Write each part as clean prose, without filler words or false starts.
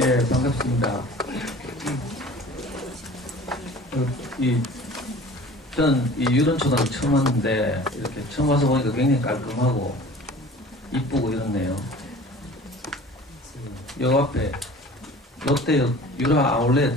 예, 반갑습니다. 저는 이 유런초등학교 처음 왔는데, 이렇게 처음 와서 보니까 굉장히 깔끔하고, 이쁘고 이렇네요. 요 앞에, 롯데 유라 아울렛,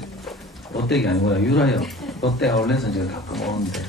롯데가 아니고요. 유라요. 롯데 아울렛은 제가 가끔 오는데.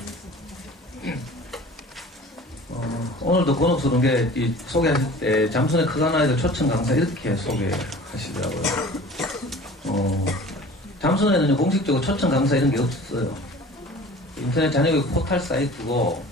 오늘도 곤혹스러운 게, 소개하실 때, 잠수의 크간 아이들 초청 강사 이렇게 소개하시더라고요. 잠수에는 공식적으로 초청 강사 이런 게 없어요. 인터넷 자녀교육 포털 사이트고,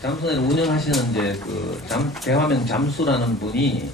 잠수를 운영하시는 이제 대화명 잠수라는 분이,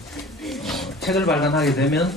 책을 발간하게 되면,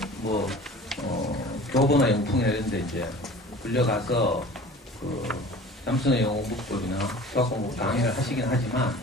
교보나 영풍이나 이런 데 이제 불려가서, 잠수의 영어북법이나 수학공부 강의를 하시긴 하지만,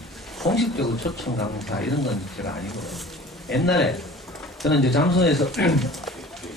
공식적으로 초청 강사 이런 건 제가 아니고요. 옛날에 저는 이제 잠수에서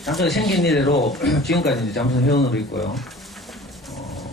잠수가 생긴 이래로 지금까지 이제 잠수 회원으로 있고요.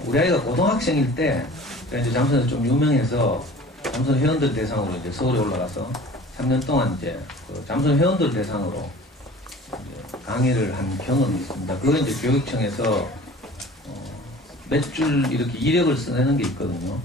우리 아이가 고등학생일 때 이제 잠수에서 좀 유명해서 잠수 회원들 대상으로 이제 서울에 올라가서 3년 동안 이제 잠수 회원들 대상으로 이제 강의를 한 경험이 있습니다. 그거 이제 교육청에서 몇 줄 이렇게 이력을 써내는 게 있거든요.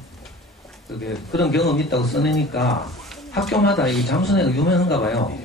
그런 경험이 있다고 써내니까 학교마다 이 잠수내가 유명한가 봐요.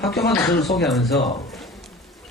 학교마다 저를 소개하면서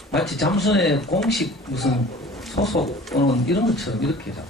마치 잠수내 공식 무슨 소속 또는 이런 것처럼 이렇게 자꾸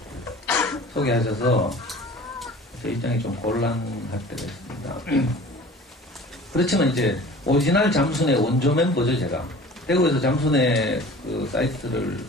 소개하셔서 제 입장이 좀 곤란할 때가 있습니다. 그렇지만 이제 오리지널 잠수내 원조 멤버죠. 제가 대구에서 잠수내 사이트를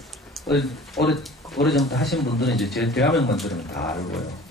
오래전부터 하신 분들은 이제 제 대화명만 들으면 다 알고요.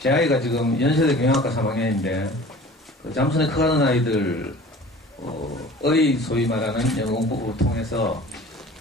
제 아이가 지금 연세대 경영학과 3학년인데 잠수내 크가는 아이들 의 소위 말하는 영어 공부를 통해서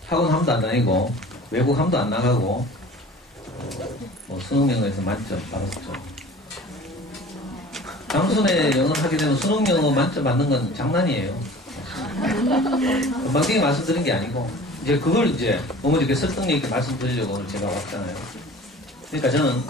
학원 함도 안 다니고 외국 함도 안 나가고 수능 영어에서 만점 받았죠. 잠수내 영어를 하게 되면 수능 영어 만점 받는 건 장난이에요. 금방지게 말씀드린 게 아니고 이제 그걸 이제 너무 이렇게 설득력 있게 말씀드리려고 오늘 제가 왔잖아요. 그러니까 저는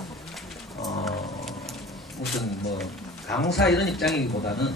무슨 강사 이런 입장이기보다는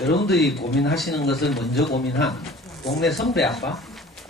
여러분들이 고민하시는 것을 먼저 고민한 동네 선배 아빠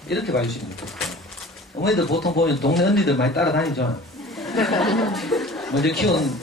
이렇게 봐주시면 좋겠어요. 어머니들 보통 보면 동네 언니들 많이 따라다니죠. 먼저 키운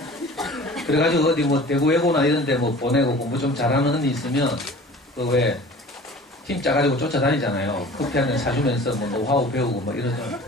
그래가지고 어디 대구 외고나 이런 데 보내고 공부 좀 잘하는 언니 있으면 왜 팀 짜가지고 쫓아다니잖아요. 커피 한 잔 사주면서 노하우 배우고 이러죠.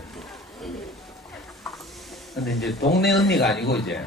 근데 이제 동네 언니가 아니고 이제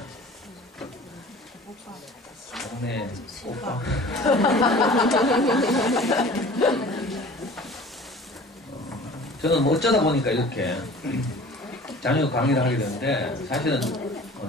동네 오빠. 저는 어쩌다 보니까 이렇게 자녀 강의를 하게 되는데 사실은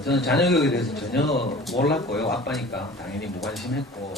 저는 자녀 교육에 대해서 전혀 몰랐고요. 아빠니까 당연히 무관심했고.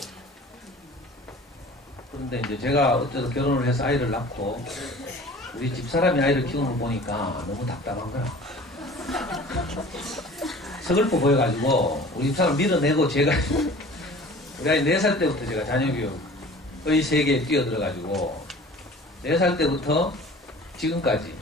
그런데 이제 제가 어쩌다 결혼을 해서 아이를 낳고 우리 집사람이 아이를 키우는 걸 보니까 너무 답답한 거야. 서글퍼 보여가지고 우리 집사람 밀어내고 제가 우리 아이 4살 때부터 제가 자녀교육의 세계에 뛰어들어가지고 4살 때부터 지금까지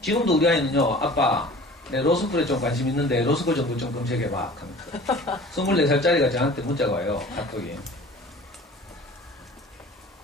지금도 우리 아이는요 아빠 내 로스쿨에 좀 관심 있는데 로스쿨 정보 좀 검색해봐 하면서 24살짜리가 저한테 문자가 와요. 카톡이.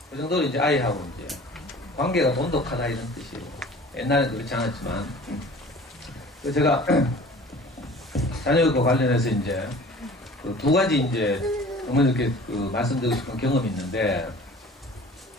그 정도로 이제 아이하고 이제 관계가 돈독하다 이런 뜻이에요. 옛날엔 그렇지 않았지만 제가 자녀교육과 관련해서 이제 두 가지 이제 정말 이렇게 말씀드리고 싶은 경험이 있는데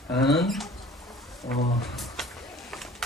하나는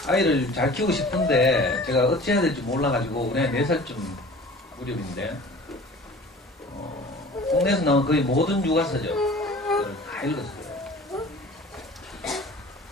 아이를 잘 키우고 싶은데 제가 어찌해야 될지 몰라가지고 우리 아이 4살쯤 무렵인데 국내에서 나온 거의 모든 육아서적을 다 읽었어요.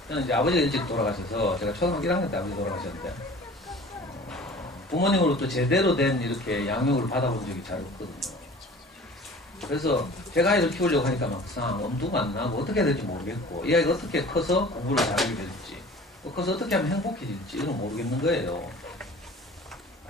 저는 이제 아버지가 일찍 돌아가셔서 제가 초등학교 1학년 때 아버지 돌아가셨는데 부모님으로부터 제대로 된 이렇게 양육을 받아본 적이 잘 없거든요. 그래서 제가 아이를 키우려고 하니까 막상 엄두가 안 나고 어떻게 해야 될지 모르겠고 이 아이가 어떻게 커서 공부를 잘하게 될지 또 커서 어떻게 하면 행복해질지 이런 건 모르겠는 거예요.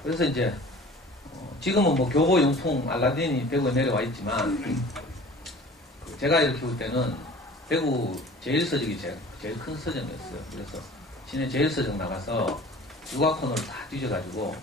그래서 이제 지금은 교보 용풍 알라딘이 대구에 내려와 있지만 제가 아이를 키울 때는 대구 제1서적이 제일 큰 서점이었어요. 그래서 시내 제1서적 나가서 육아 코너를 다 뒤져가지고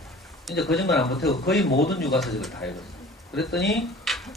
진짜 거짓말 안 못하고 거의 모든 육아서적을 다 읽었어요. 그랬더니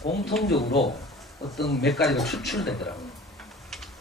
공통적으로 어떤 몇 가지가 추출되더라고요.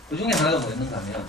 그 중에 하나가 뭐였는가 하면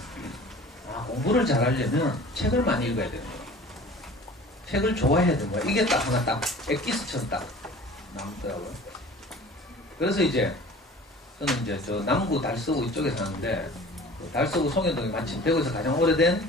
공부를 잘하려면 책을 많이 읽어야 되는 거야. 책을 좋아해야 되는 거야. 이게 딱 하나 딱 엑기스처럼 딱 남더라고요. 그래서 이제 저는 이제 저 남구 달서구 이쪽에 사는데 그 달서구 송현동이 마침 대구에서 가장 오래된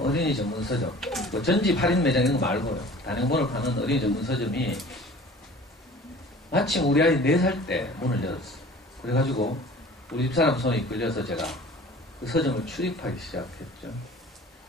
어린이 전문 서점, 그 전집 할인 매장 이런 거 말고요. 단행본을 파는 어린이 전문 서점이 마침 우리 아이 4살 때 문을 열었어. 그래가지고 우리 집사람 손에 이끌려서 제가 그 서점을 출입하기 시작했죠.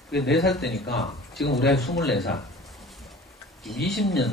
그게 4살 때니까 지금 우리 아이 24살. 20년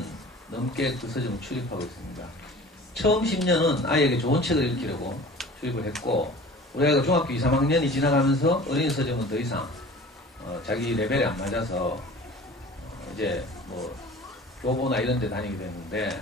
넘게 그 서점을 출입하고 있습니다. 처음 10년은 아이에게 좋은 책을 읽히려고 출입을 했고, 우리 아이가 중학교 2, 3학년이 지나가면서 어린이 서점은 더 이상 자기 레벨에 안 맞아서 이제 뭐 교보나 이런 데 다니게 됐는데,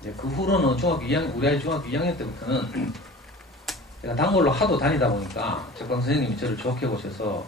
이제 그 후로는 우리 아이 중학교 2학년 때부터는 제가 단골로 하도 다니다 보니까 책방 선생님이 저를 좋게 보셔서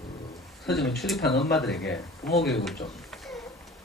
그 서점에 출입한 엄마들에게 부모 교육을 좀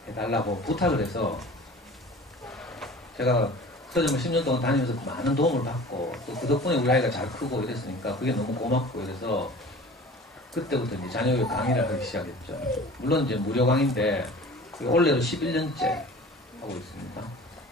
해달라고 부탁을 해서 제가 서점을 10년 동안 다니면서 많은 도움을 받고 또 그 덕분에 우리 아이가 잘 크고 이랬으니까 그게 너무 고맙고 이래서 그때부터 이제 자녀교육 강의를 하기 시작했죠. 물론 이제 무료 강의인데 올해로 11년째 하고 있습니다.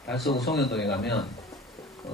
달서구 송현동에 가면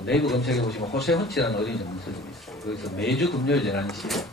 네이버 검색해 보시면 호세훈치라는 어린이 전문 서점이 있어요. 거기서 매주 금요일 11시에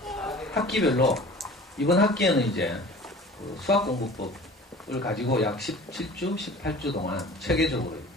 학기별로 이번 학기에는 이제 그 수학공부법을 가지고 약 17주, 18주 동안 체계적으로 이렇게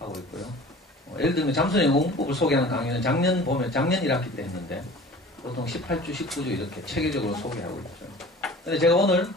하고 있고요. 예를 들면 잠수의 공부법을 소개하는 강의는 작년 1학기 때 했는데 보통 18주, 19주 이렇게 체계적으로 소개하고 있죠. 근데 제가 오늘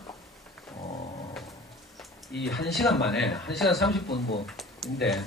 이 1시간 만에 1시간 30분 뭐인데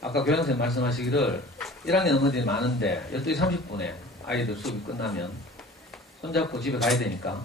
아까 교양선생님 말씀하시기를 1학년 어머니들이 많은데 12시 30분에 아이들 수업이 끝나면 손잡고 집에 가야 되니까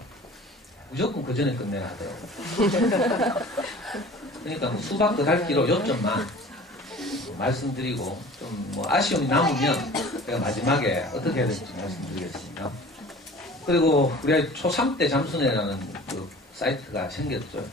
무조건 그 전에 끝내라 하더라고요. 그러니까 뭐 수박도 닳기로 요점만 말씀드리고 좀 뭐 아쉬움이 남으면 제가 마지막에 어떻게 해야 될지 말씀드리겠습니다. 그리고 우리 아이 초3 때 잠수네라는 그 사이트가 생겼죠.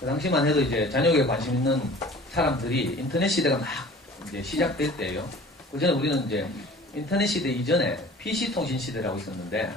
그 당시만 해도 이제 자녀교육에 관심 있는 사람들이 인터넷 시대가 막 이제 시작될 때예요. 그 전에 우리는 이제 인터넷 시대 이전에 PC 통신 시대라고 있었는데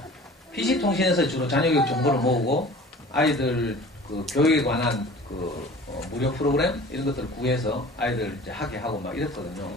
PC 통신에서 주로 자녀교육 정보를 모으고 아이들 그 교육에 관한 그 무료 프로그램 이런 것들을 구해서 아이들 이제 하게 하고 막 이랬거든요.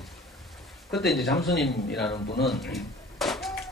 그때 이제 잠수님이라는 분은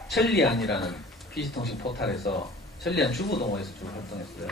천리안이라는 PC 통신 포탈에서 천리안 주부동호회에서 주로 활동했어요.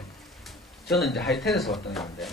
저는 이제 하이텔에서 활동했는데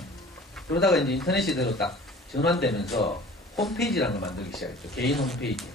그러다가 이제 인터넷 시대로 딱 전환되면서 홈페이지라는 걸 만들기 시작했죠. 개인 홈페이지.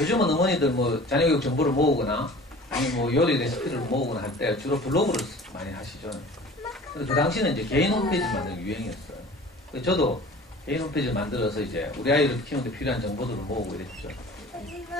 요즘은 어머니들 뭐 자녀교육 정보를 모으거나 아니면 뭐 요리 레시피를 모으거나 할 때 주로 블로그를 많이 하시죠. 근데 그 당시는 이제 개인 홈페이지 만드는 게 유행이었어요. 그래서 저도 개인 홈페이지를 만들어서 이제 우리 아이를 키우는데 필요한 정보들을 모으고 이랬죠.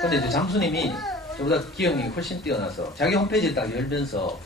근데 이제 잠수님이 저보다 기억력이 훨씬 뛰어나서 자기 홈페이지를 딱 열면서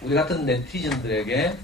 우리 같은 네티즌들에게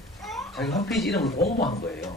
자기 홈페이지 이름을 공모한 거예요.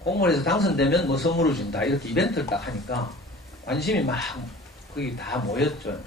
공모를 해서 당선되면 뭐 선물을 준다 이렇게 이벤트를 딱 하니까 관심이 막 거기 다 모였죠.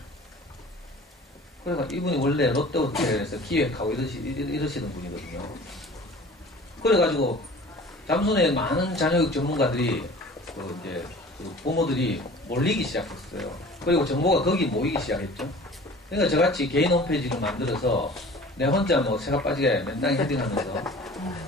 그러니까 이분이 원래 롯데호텔에서 기획하고 이러시던 분이거든요. 그래가지고 잠수내 많은 자녀교육 전문가들이 이제 그 부모들이 몰리기 시작했어요. 그리고 정보가 거기 모이기 시작했죠. 그러니까 저같이 개인 홈페이지를 만들어서 내 혼자 뭐 새가 빠지게 맨날 헤딩하면서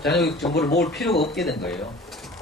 자녀교육 정보를 모을 필요가 없게 된 거예요.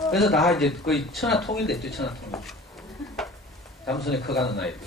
그래서 다 이제 거의 천하통일됐죠. 천하통일. 잠수내 커가는 아이들.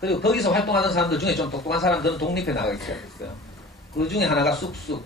그리고 거기서 활동하던 사람들 중에 좀 똑똑한 사람들은 독립해 나가기 시작했어요. 그 중에 하나가 쑥쑥.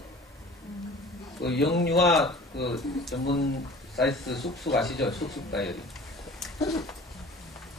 그 영유아 그 전문 사이트 쑥쑥 아시죠? 쑥쑥 다이어리.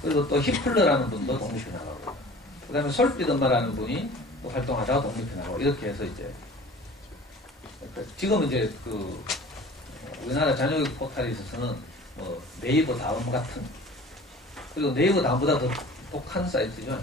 그리고 또 히플러라는 분도 독립해 나가고. 그 다음에 솔빛 엄마라는 분이 또 활동하다가 독립해 나가고. 이렇게 해서 이제. 지금 이제 그 우리나라 자녀교육 포탈에 있어서는 뭐 네이버 다음 같은. 그리고 네이버 다음보다 더 독한 사이트죠.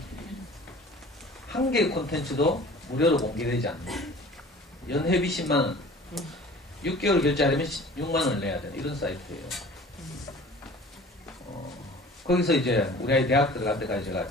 한 개의 콘텐츠도 무료로 공개되지 않는. 연회비 10만원. 6개월 결제하려면 6만원을 내야 되는 이런 사이트예요. 거기서 이제 우리 아이 대학 들어갈 때까지 제가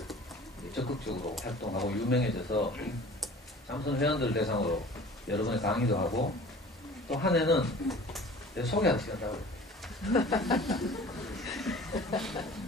적극적으로 활동하고 유명해져서 잠수는 회원들 대상으로 여러 번의 강의도 하고 또 한 해는 내 소개하는 시간도 하고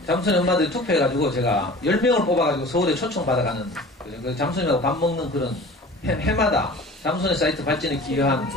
잠수는 엄마들이 투표해가지고 제가 10명을 뽑아가지고 서울에 초청받아가는 그 잠수님하고 밥 먹는 그런 해마다 삼손의 사이트 발전에 기여한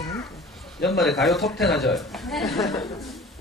연말에 가요 톱10 하죠.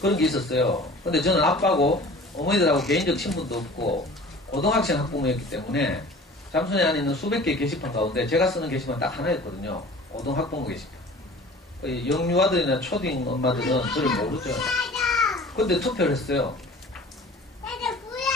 그런 게 있었어요. 근데 저는 아빠고 어머니들하고 개인적 친분도 없고 고등학생 학부모였기 때문에 삼손에 안에 있는 수백 개의 게시판 가운데 제가 쓰는 게시판 딱 하나였거든요. 고등학부모 게시판. 영유아들이나 초딩 엄마들은 저를 모르죠. 근데 투표를 했어요.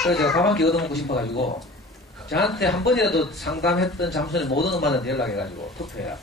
그래서 제가 밥 한 끼 얻어먹고 싶어가지고 저한테 한 번이라도 상담했던 잠수의 모든 엄마들한테 연락해가지고 투표해라.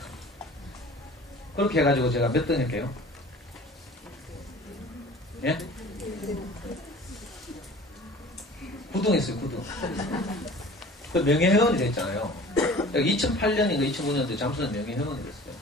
그렇게 해가지고 제가 몇 등 할게요? 예? 9등 했어요, 9등. 그 명예회원이 됐잖아요. 2008년인가 2009년도에 잠수는 명예회원이 됐어요.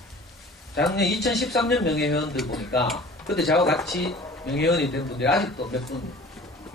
작년 2013년 명예회원들 보니까 그때 저하고 같이 명예회원이 된 분들이 아직도 몇 분,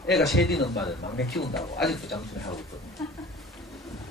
애가 셋인 엄마들 막내 키운다고 아직도 잠수를 하고 있거든요.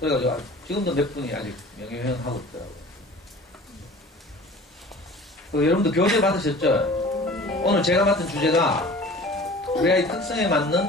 그래가지고 지금도 몇 분이 아직 명예회원 하고 있더라고요. 여러분도 교재 받으셨죠? 오늘 제가 맡은 주제가 우리 아이 특성에 맞는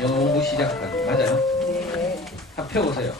영어 공부 시작하기. 맞아요? 네. 한번 펴보세요.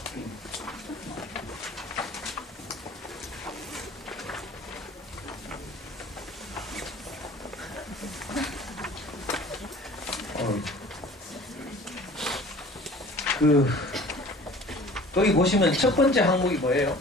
거기 보시면 첫 번째 항목이 뭐예요?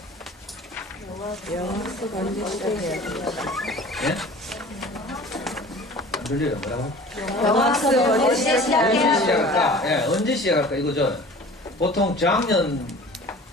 영어 속 언제 시작해요? 예? 안 들려요? 뭐라고? 영어 속 언제 시작할까? 예, 언제 시작할까? 이거죠. 보통 저학년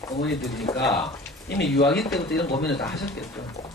어머니들이니까 이미 유아기 때부터 이런 고민을 다 하셨겠죠.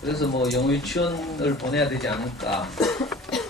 그래서 뭐 영어 유치원을 보내야 되지 않을까.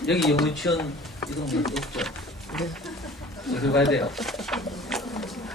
여기 영어 유치원 이런 것도 없죠. 어디로 가야 돼요?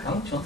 방촌?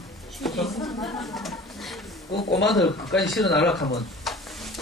그 꼬마들 끝까지 실어 날라고 하면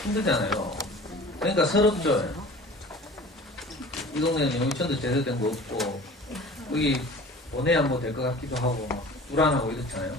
힘들잖아요. 그러니까 서럽죠. 이 동네는 영어 유치원도 제대로 된 거 없고 여기 보내야 뭐 될 것 같기도 하고 막 불안하고 이렇잖아요.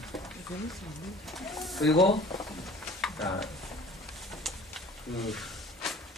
그리고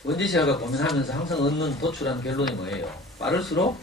언제 시작을 고민하면서 항상 얻는 도출하는 결론이 뭐예요? 빠를수록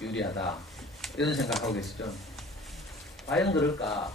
유리하다. 이런 생각하고 계시죠? 과연 그럴까?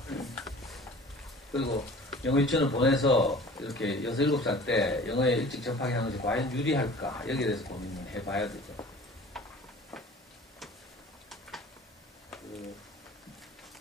그리고 영어 유치원을 보내서 이렇게 6, 7살 때 영어에 일찍 접하게 하는 것이 과연 유리할까? 여기에 대해서 고민을 해봐야 되죠.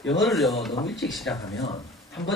영어를요, 너무 일찍 시작하면,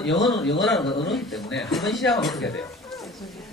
영어라는 건 언어이기 때문에 한 번 시작하면 어떻게 돼요?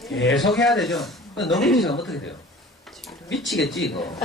계속 해야 되죠. 너무 일찍 시작하면 어떻게 돼요? 미치겠지, 이거.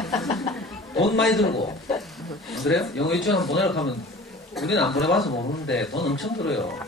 돈 많이 들고. 안 그래요? 영어 유치원 한번 보내려고 하면, 우리는 안 보내봐서 모르는데 돈 엄청 들어요.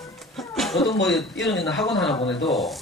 보통 뭐, 이런 있는 학원 하나 보내도,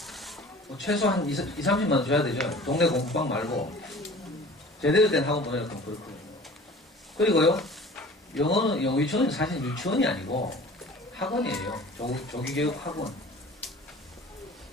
뭐 최소 한 30만 원 줘야 되죠. 동네 공부방 말고. 제대로 된 학원 보내려고 하면 그렇거든요. 그리고요, 영어 유치원은 사실 유치원이 아니고 학원이에요. 조기교육 학원.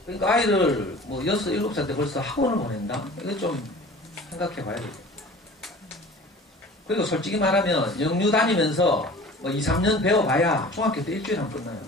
그러니까 아이를 뭐 6, 7살 때 벌써 학원을 보낸다? 이거 좀 생각해 봐야 되죠. 그리고 솔직히 말하면 영유 다니면서 뭐 2, 3년 배워봐야 중학교 때 일주일에 한 번 끝나요.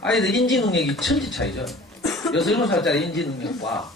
아이들 인지 능력이 천지 차이죠. 6, 7살짜리 인지 능력과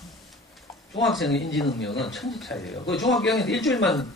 중학생의 인지 능력은 천지 차이예요. 그 중학교 2학년 때 일주일만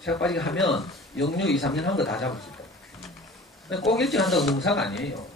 시작 빠지게 하면 영유 2, 3년 한 거 다 잡을 수 있다. 꼭 일찍 한다고 능사가 아니에요.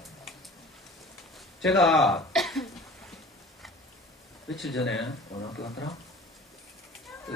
제가 며칠 전에 어느 학교 갔더라?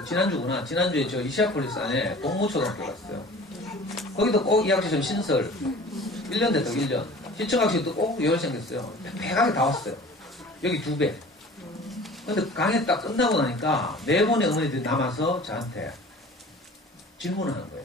지난주구나. 지난주에 저 이시아폴리스 안에 동무초등학교 갔어요. 거기도 꼭 이 학교 좀 신설 1년 됐다고 1년. 시청학생도 꼭 여열 생겼어요. 백하게 다 왔어요. 여기 2배. 근데 강의 딱 끝나고 나니까 4번의 어머니들이 남아서 저한테 질문을 하는 거예요.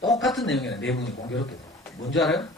똑같은 내용이네. 4분이 공교롭게도. 뭔지 알아요?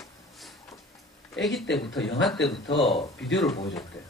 아기 때부터, 영아 때부터 비디오를 보여줬대요.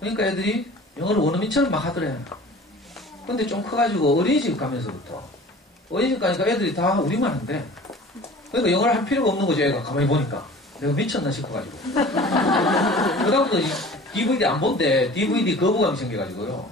그러니까 애들이 영어를 원어민처럼 막 하더래. 근데 좀 커가지고 어린이집 가면서부터. 어린이집 가니까 애들이 다 우리말 한대. 그러니까 영어를 할 필요가 없는 거죠. 애가 가만히 보니까. 내가 미쳤나 싶어가지고. 그다음부터 DVD 안 본대. DVD 거부감이 생겨가지고요.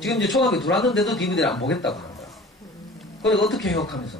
지금 이제 초등학교 들어왔는데도 DVD를 안 보겠다고 하는 거야. 그래서 어떻게 해요? 하면서.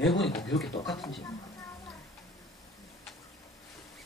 4분이 꼭 이렇게 똑같은지.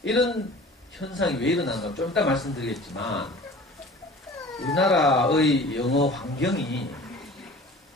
이런 현상이 왜 일어나는가 좀 이따 말씀드리겠지만 우리나라의 영어 환경이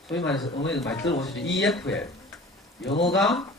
소위 말해서 어머니들 많이 들어보시죠. EFL 영어가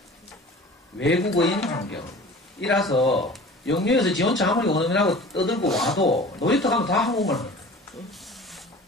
외국어인 환경이라서 영유에서 지원차 아무리 원어민하고 떠들고 와도 놀이터 가면 다 한국말 하는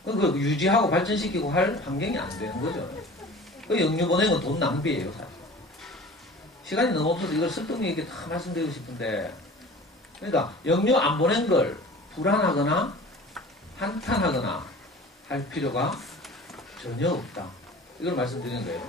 거예요. 그 유지하고 발전시키고 할 환경이 안 되는 거죠. 그 영유 보내는 건 돈 낭비예요, 사실. 시간이 너무 없어서 이걸 설득력 있게 다 말씀드리고 싶은데, 그러니까 영유 안 보낸 걸 불안하거나 한탄하거나 할 필요가 전혀 없다. 이걸 말씀드리는 거예요.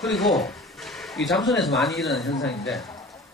그리고 이 잠수원에서 많이 일어나는 현상인데,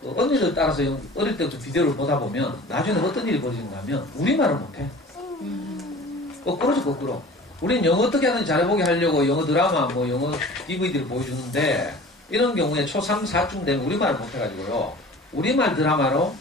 언니를 따라서 어릴 때부터 비디오를 보다 보면 나중에 어떤 일이 벌어지는가 하면 우리말을 못해. 거꾸로죠, 거꾸로. 우리는 영어 어떻게 하는지 잘해보게 하려고 영어 드라마, 뭐 영어 DVD를 보여주는데, 이런 경우에 초3, 4쯤 되면 우리말을 못해가지고요. 우리말 드라마로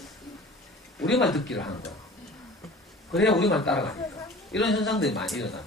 우리말 듣기를 하는 거야. 그래야 우리말 따라가니까. 이런 현상들이 많이 일어나죠.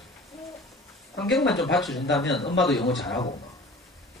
환경만 좀 받쳐준다면 엄마도 영어 잘하고,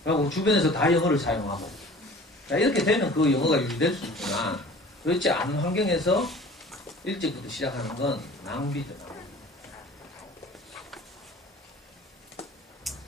그리고 주변에서 다 영어를 사용하고. 자, 이렇게 되면 그 영어가 유지될 수 있지만, 그렇지 않은 환경에서 일찍부터 시작하는 건 낭비죠.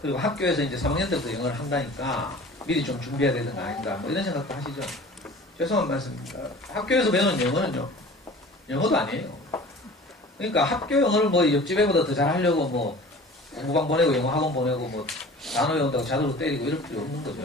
그리고 학교에서 이제 3학년 때부터 영어를 한다니까 미리 좀 준비해야 되는 거 아닌가, 뭐 이런 생각도 하시죠. 죄송한 말씀입니다. 학교에서 배우는 영어는요, 영어도 아니에요. 그러니까 학교 영어를 뭐 옆집 애보다 더 잘하려고 뭐 공부방 보내고 영어 학원 보내고 뭐 단어 외운다고 자도로 때리고 이럴 필요 없는 거죠.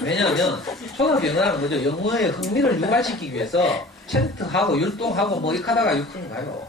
왜냐하면 초등학교 영어라는 거죠. 영어의 흥미를 유발시키기 위해서 챈트하고 율동하고 뭐 이렇게 하다가 육군 가요.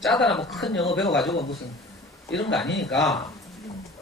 짜다나 뭐 큰 영어 배워가지고 무슨 이런 거 아니니까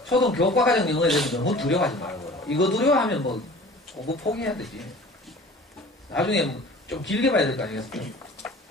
초등 교과과정 영어에 대해서 너무 두려워하지 말고, 이거 두려워하면 뭐 공부 포기해야 되지. 나중에 좀 길게 봐야 될 거 아니겠어요?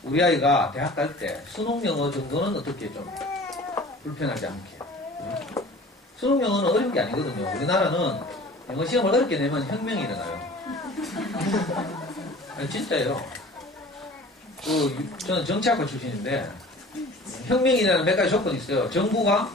우리 아이가 대학 갈 때 수능 영어 정도는 어떻게 좀 불편하지 않게. 수능 영어는 어려운 게 아니거든요. 우리나라는 영어 시험을 어렵게 내면 혁명이 일어나요. 아니, 진짜예요. 저는 정치학과 출신인데 혁명이라는 몇 가지 조건이 있어요. 정부가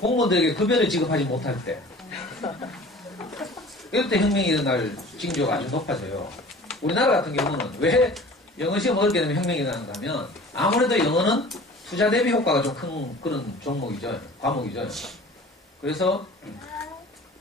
공무원들에게 급여를 지급하지 못할 때, 이럴 때 혁명이 일어날 징조가 아주 높아져요. 우리나라 같은 경우는 왜 영어 시험 어렵게 되면 혁명이 일어나는가 하면, 아무래도 영어는 투자 대비 효과가 좀 큰 그런 종목이죠. 과목이죠. 그래서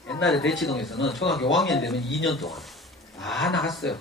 옛날에 대치동에서는 초등학교 5학년 되면 2년 동안 다 나갔어요.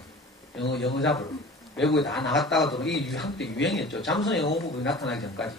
영어 잡으러. 외국에 다 나갔다가 또 이게 한때 유행이었죠. 잠수원 영어 공부가 나타나기 전까지.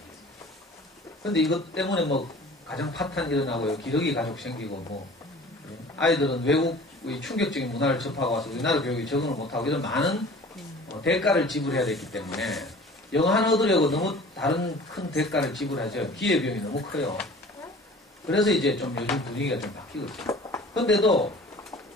근데 이것 때문에 뭐 가정 파탄 일어나고요. 기러기 가족 생기고 뭐 아이들은 외국의 충격적인 문화를 접하고 와서 우리나라 교육에 적응을 못하고 이런 많은 대가를 지불해야 되기 때문에 영어 하나 얻으려고 너무 다른 큰 대가를 지불하죠. 기회비용이 너무 커요. 그래서 이제 좀 요즘 분위기가 좀 바뀌고 있어요. 근데도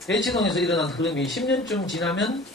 대치동에서 일어난 흐름이 10년쯤 지나면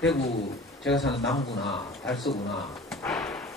대구, 제가 사는 남구나 달서구나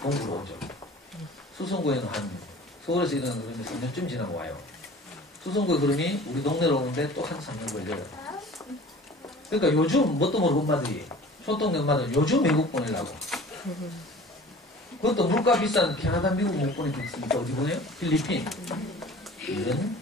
동구로 오죠. 수성구에는 서울에서 일어난 흐름이 3년쯤 지나고 와요. 수성구의 흐름이 우리 동네로 오는데 또 한 3년 걸려요. 그러니까 요즘 뭣도 모르고 엄마들이, 초동네 엄마들은 요즘 외국 보내려고. 그것도 물가 비싼 캐나다, 미국 못 보내겠으니까 어디 보내요? 필리핀. 이런?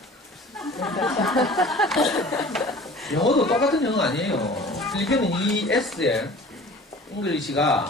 영어도 똑같은 영어 아니에요. 필리핀은 ESL, 잉글리시가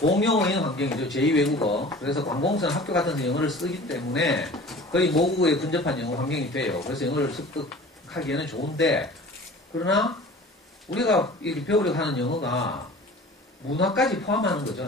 공용어인 환경이죠. 제2외국어. 그래서 관공서나 학교 같은 데 영어를 쓰기 때문에 거의 모국어에 근접한 영어 환경이 돼요. 그래서 영어를 습득하기에는 좋은데, 그러나 우리가 이렇게 배우려고 하는 영어가 문화까지 포함하는 거죠.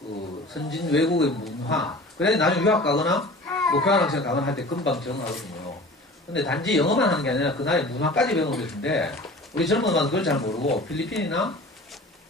그 선진 외국의 문화. 그래야 나중에 유학 가거나 뭐 교환학생 가거나 할 때 금방 적응하거든요. 근데 단지 영어만 하는 게 아니라 그 나라의 문화까지 배우는 것인데, 우리 젊은 엄마는 그걸 잘 모르고 필리핀이나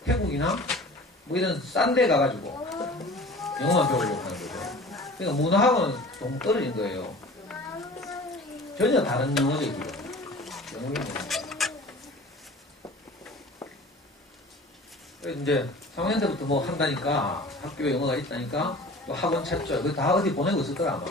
태국이나 뭐 이런 싼 데 가가지고 영어만 배우려고 하는 거죠. 그러니까 문화하고는 동떨어진 거예요. 전혀 다른 영어죠, 지금. 영어는 이제 3학년 때부터 뭐 한다니까, 학교에 영어가 있다니까 또 학원 찾죠. 그거 다 어디 보내고 있을 거라, 아마.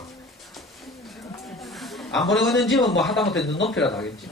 안 보내고 있는 집은 뭐 하다못해 눈높이라도 하겠지.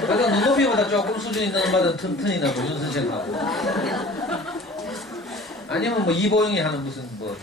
그래서 눈높이보다 조금 수준 있는 엄마들은 튼튼이나 뭐 윤 선생하고, 아니면 뭐 이보영이 하는 무슨 뭐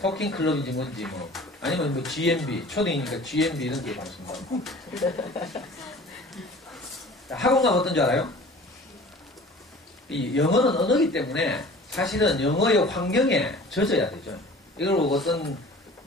토킹 클럽인지 뭔지 뭐, 아니면 뭐 GMB, 초딩이니까 GMB 이런 게 많습니다. 학원 가면 어떤 줄 알아요? 이 영어는 언어이기 때문에 사실은 영어의 환경에 젖어야 되죠. 이걸 어떤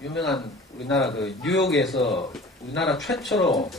유명한 우리나라 그 뉴욕에서 우리나라 최초로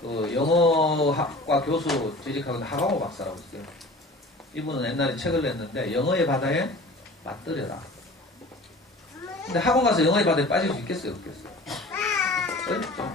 그 영어학과 교수 재직하고 있는 하강호 박사라고 있어요. 이분은 옛날에 책을 냈는데 영어의 바다에 맞들여라. 근데 학원 가서 영어의 바다에 빠질 수 있겠어요? 없겠어요? 어렵죠.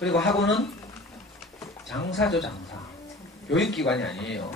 그리고 학원은 장사죠, 장사. 교육기관이 아니에요.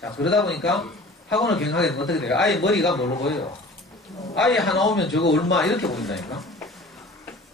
자, 그러다 보니까 학원을 경영하게 되면 어떻게 돼요? 아이 머리가 뭘로 보여요? 아이 하나 오면 저거 얼마 이렇게 보인다니까?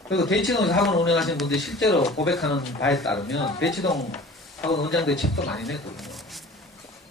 그리고 대치동에서 학원 운영하시는 분들이 실제로 고백하는 바에 따르면 대치동 학원 원장들 책도 많이 냈거든요.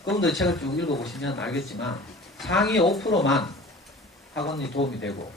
그분들 책을 쭉 읽어보시면 알겠지만 상위 5%만 학원이 도움이 되고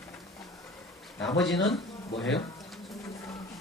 나머지는 뭐해요?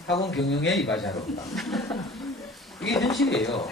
학원 경영에 이바지하러 온다. 이게 현실이에요.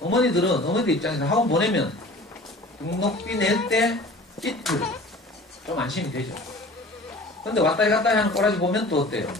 어머니들 입장에서 학원 보내면 등록비 낼 때 이틀 좀 안심이 되죠. 근데 왔다리 갔다리 하는 꼬라지 보면 또 어때요?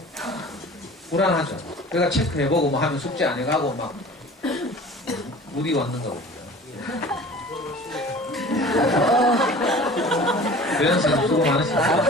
불안하죠. 그러니까 체크해보고 뭐 하면 숙제 안 해가고 막 무디 왔는가 봅니다. 교양생님 수고 많으십니다.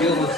이거 뭐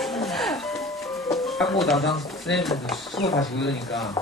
학부 담당 선생님들 수업하시고 이러니까.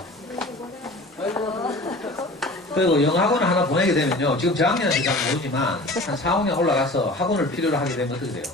그리고 영어학원을 하나 보내게 되면요. 지금 저학년은 잘 모르지만 한 4, 5년 올라가서 학원을 필요로 하게 되면 어떻게 돼요?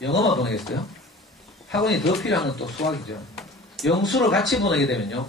영어만 보내겠어요? 학원이 더 필요한 건 또 수학이죠. 영수를 같이 보내게 되면요.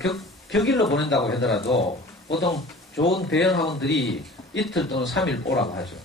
격일로 보낸다고 하더라도 보통 좋은 대형 학원들이 이틀 또는 3일 오라고 하죠.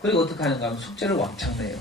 그리고 어떻게 하는가 하면 숙제를 왕창 내요.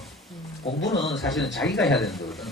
공부는 사실은 자기가 해야 되는 거거든.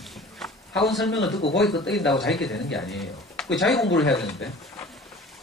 학원 설명을 듣고 거기 거 떠인다고 자기게 되는 게 아니에요. 그 자기 공부를 해야 되는데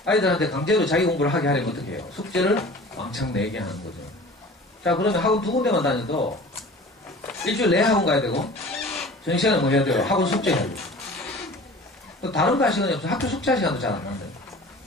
아이들한테 강제로 자기 공부를 하게 하려면 어떻게 해요? 숙제를 왕창 내게 하는 거죠. 자, 그러면 학원 2군데만 다녀도 일주일 내 학원 가야 되고 정시간에 뭐 해야 돼요? 학원 숙제 해야 돼요. 다른 거 할 시간이 없어. 학교 숙제 할 시간도 잘 안 난다.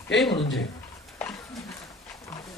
게임은 언제 해요?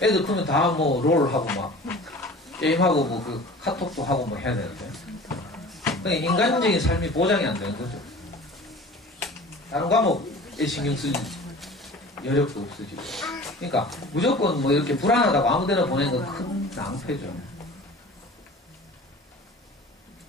애들 크면 다 뭐 롤하고 막 게임하고 뭐 그 카톡도 하고 뭐 해야 되는데 그러니까 인간적인 삶이 보장이 안 되는 거죠. 다른 과목에 신경 쓸 여력도 없어지고. 그러니까 무조건 뭐 이렇게 불안하다고 아무데나 보내는 건 큰 낭패죠.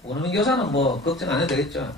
원어민 교사는 뭐 걱정 안 해도 되겠죠.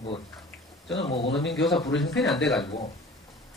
뭐 저는 뭐 원어민 교사 부를 형편이 안 돼가지고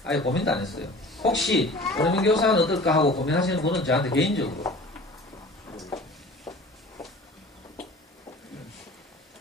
아예 고민도 안 했어요. 혹시 원어민 교사는 어떨까 하고 고민하시는 분은 저한테 개인적으로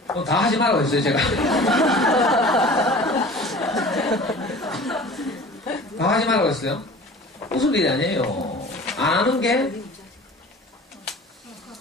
그럼 다 하지 말라고 했어요, 제가. 다 하지 말라고 했어요. 웃을 일이 아니에요. 안 하는 게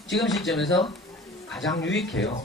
지금 시점에서 가장 유익해요.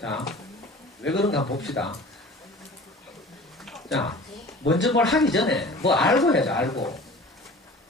자, 왜 그런가 한번 봅시다. 자, 먼저 뭘 하기 전에 뭐 알고 해야죠, 알고.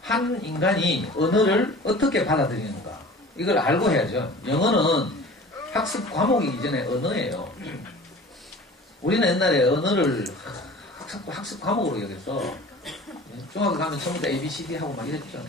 한 인간이 언어를 어떻게 받아들이는가. 이걸 알고 해야죠. 영어는 학습 과목이기 전에 언어예요. 우리는 옛날에 언어를 학습 과목으로 여겼어. 중학교 가면 처음부터 ABCD 하고 막 이랬죠.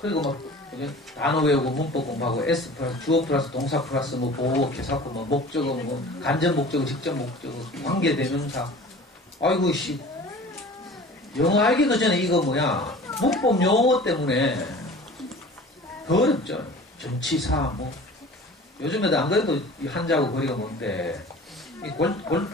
그리고 막 단어 외우고 문법 공부하고 S 플러스 주어 플러스 동사 플러스 뭐 보호 개사구 뭐 목적어 뭐 간접 목적어 직접 목적어 관계 대명사. 아이고 씨 영어 알기도 전에 이거 뭐야 문법 용어 때문에 더 어렵죠. 정치사 뭐 요즘에도 안 그래도 이 한자하고 거리가 먼데 이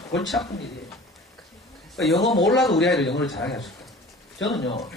골치 아픈 일이에요. 그러니까 영어 몰라도 우리 아이를 영어를 잘하게 할 수 있다. 저는요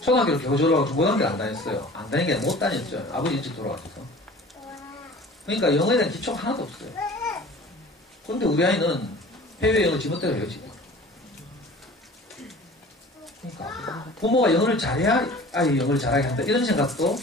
초등학교를 겨우 졸업하고 중고등학교를 안 다녔어요. 안 다닌 게 못 다녔죠. 아버지 일찍 돌아가셔서. 그러니까 영어에 대한 기초가 하나도 없어요. 근데 우리 아이는 해외 영어 지멋대로 해요 지금. 그러니까 부모가 영어를 잘해야 아이 영어를 잘하게 한다 이런 생각도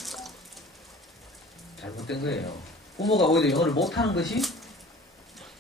잘못된 거예요. 부모가 오히려 영어를 못하는 것이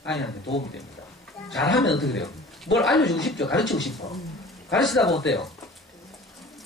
아이한테 도움이 됩니다. 잘하면 어떻게 돼요? 뭘 알려주고 싶죠. 가르치고 싶어. 가르치다 보면 어때요?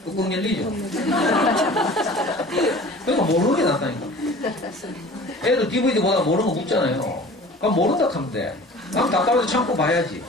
꾹꾹 열리죠. 그러니까 모르는 게 낫다니까. 애들 DVD 보다 모르는 거 묻잖아요. 그럼 모른다 하면 돼. 그럼 답답해서 참고 봐야지.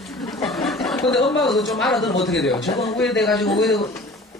근데 엄마가 그거 좀 알아들으면 어떻게 돼요? 저건 우회돼가지고 왜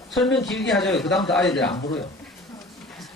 설명 길게 하죠. 그 다음부터 아이들이 안 물어요.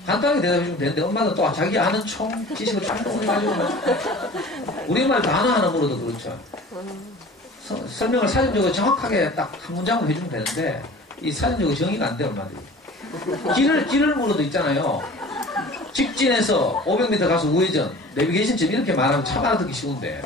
간단하게 대답해주면 되는데 엄마는 또 자기 아는 총 지식을 쫙해가지고 우리말 단어 하나 물어도 그렇죠. 설명을 사전적으로 정확하게 딱 한 문장으로 해주면 되는데 이 사전적으로 정의가 안 돼 엄마들이. 길을 물어도 있잖아요. 직진해서 500m 가서 우회전, 내비게이션 지금 이렇게 말하면 참 알아듣기 쉬운데,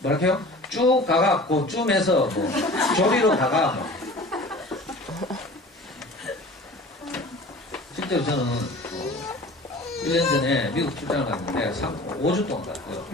뭐랄까요? 쭉 가갖고, 쯤에서 뭐, 조리로 가가, 뭐. 실제로 저는 1년 전에 미국 출장을 갔는데 5주 동안 갔어요.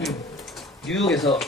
뉴욕에서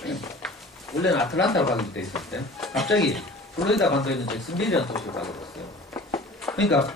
원래는 아틀란타로 가기로 돼 있었대. 갑자기 플로리다 반도에 있는 잭슨빌이라는 도시로 가게 됐어요. 그러니까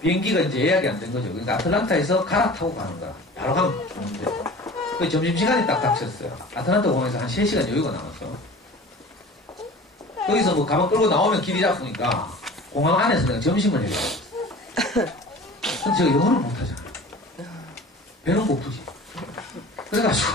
비행기가 이제 예약이 안 된 거죠. 그러니까 아틀란타에서 갈아타고 가는 거야. 바로 가면 좋은데. 그 점심시간이 딱 닥쳤어요. 아틀란타 공항에서 한 3시간 여유가 남았어. 거기서 뭐 가방 끌고 나오면 길이 잡으니까 공항 안에서 내가 점심을 해요. 근데 제가 영어를 못하잖아. 배는 고프지. 그래가지고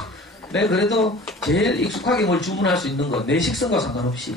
내가 그래도 제일 익숙하게 뭘 주문할 수 있는 거, 내 식성과 상관없이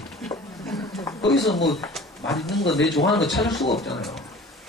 거기서 뭐 맛있는 거, 내 좋아하는 거 찾을 수가 없잖아요.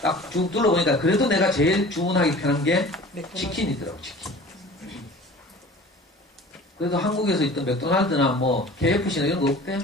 딱 쭉 둘러보니까 그래도 내가 제일 주문하기 편한 게 치킨이더라고. 치킨. 그래도 한국에서 있던 맥도날드나 뭐 KFC나 이런 거 없대.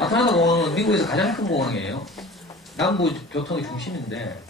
아틀란타 공항은 미국에서 가장 큰 공항이에요. 남부 교통의 중심인데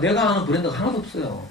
내가 아는 브랜드가 하나도 없어요.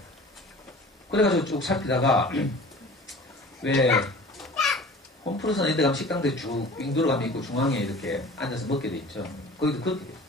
그래가지고 쭉 살피다가 왜 홈프로스나 이런 데 가면 식당들이 쭉 빙 들어가면 있고 중앙에 이렇게 앉아서 먹게 돼 있죠. 거기도 그렇게 돼 있어요.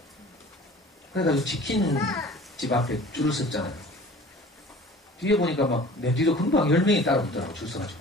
그래가지고 치킨집 앞에 줄을 섰잖아요. 뒤에 보니까 막 내 뒤로 금방 10명이 따라 붙더라고. 줄 서가지고.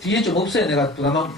뒤에 좀 없어야 내가 부담 없이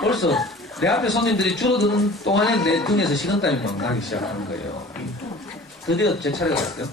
벌써 내 앞에 손님들이 줄어드는 동안에 내 등에서 식은땀이 막 나기 시작하는 거예요. 드디어 제 차례가 왔어요.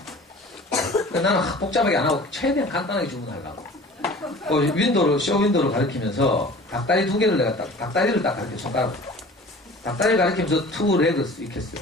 나는 복잡하게 안 하고 최대한 간단하게 주문하려고. 쇼 윈도를 가리키면서 닭다리 2개를 내가 닭다리를 딱 가리켜, 손가락으로. 닭다리를 가리키면서 투 레그스 이렇게 했어요.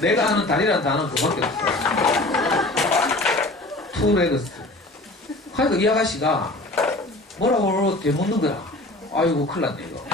내가 아는 다리라는 단어는 그밖에 없어. 투 레그스. 그러니까 이 아가씨가 뭐라고 되묻는 거야. 아이고, 큰일 났네, 이거.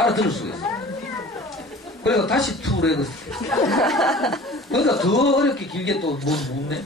알아들을 수가 있어. 그래서 다시 투 레그스. 그러니까 더 어렵게 길게 또 묻네.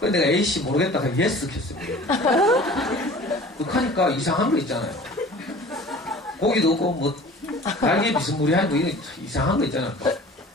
그래서 내가 A씨 모르겠다 해서 예스 켰어요. 그러니까 이상한 거 있잖아요. 고기도 없고, 뭐, 달걀 비스무리한 거, 이거 이상한 거 있잖아요.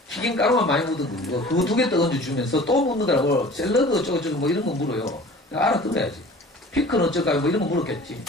튀김가루만 많이 묻은 거, 그거 2개 떠 주면서 또 묻는 거라고, 샐러드 어쩌고저쩌고 뭐 이런 거 물어요. 내가 알아들어야지. 피클 어쩌까 뭐 이런 거 물었겠지.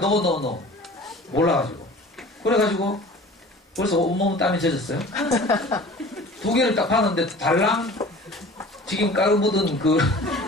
노. 몰라가지고. 그래가지고, 벌써 온몸 땀이 젖었어요. 2개를 딱 봤는데, 달랑, 지금 가루 묻은 그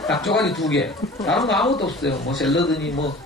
닭조가리 2개. 다른 거 아무것도 없어요. 뭐 샐러드니 뭐.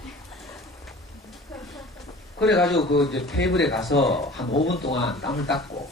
그래가지고 그 이제 테이블에 가서 한 5분 동안 땀을 닦고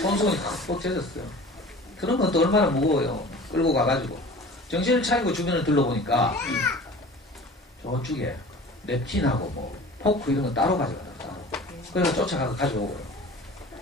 손수건이 팍 젖었어요. 그런 건 또 얼마나 무거워요. 끌고 가가지고 정신을 차리고 주변을 둘러보니까 저쪽에 냅킨하고 뭐 포크 이런 거 따로 가져가라. 따로. 그래서 쫓아가서 가져오고요.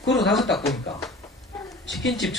그러고 나서 딱 보니까 치킨집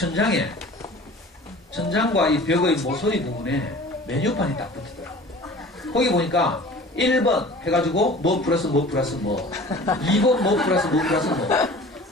천장과 이 벽의 모서리 부분에 메뉴판이 딱 붙었더라고요. 거기 보니까 1번 해가지고 뭐 플러스 뭐 2번 뭐 플러스 뭐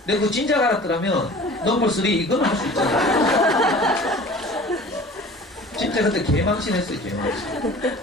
내가 그거 진작 알았더라면 넘버 3 이거는 할 수 있잖아요. 진짜 그때 개망신했어요. 개망신.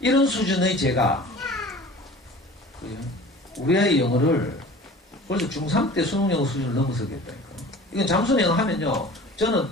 이런 수준의 제가 우리 아이 영어를 벌써 중3 때 수능 영어 수준을 넘어서겠다니까. 이건 잠수는 영어 하면요, 저는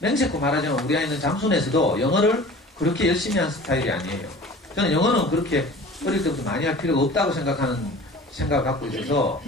맹세코 말하자면 우리 아이는 잠수에서도 영어를 그렇게 열심히 한 스타일이 아니에요. 저는 영어는 그렇게 어릴 때부터 많이 할 필요가 없다고 생각을 갖고 있어서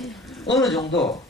어느 정도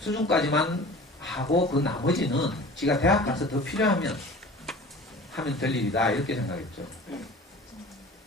수준까지만 하고 그 나머지는 지가 대학 가서 더 필요하면 하면 될 일이다 이렇게 생각했죠.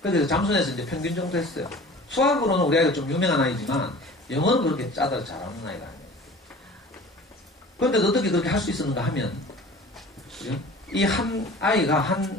그래서 잠수에서 이제 평균 정도 했어요. 수학으로는 우리 아이가 좀 유명한 아이지만 영어는 그렇게 짜다 잘하는 아이가 아니에요. 그런데 어떻게 그렇게 할 수 있었는가 하면 이 한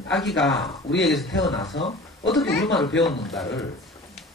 아기가 우리에게서 태어나서 어떻게 우리말을 배웠는가를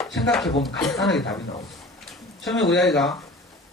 생각해보면 간단하게 답이 나오죠. 처음에 우리 아이가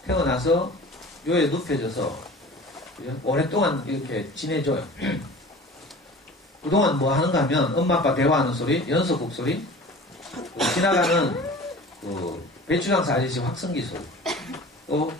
태어나서 묘에 눕혀져서 오랫동안 이렇게 지내줘요. 그동안 뭐 하는가 하면 엄마 아빠 대화하는 소리, 연속곡 소리, 지나가는 그 배추장사 아저씨 확성기 소리, 또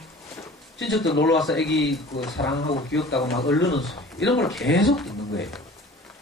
친척들 놀러와서 애기 그 사랑하고 귀엽다고 막 얼르는 소리, 이런 걸 계속 듣는 거예요.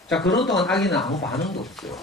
자, 그런 동안 아기는 아무 반응도 없어요.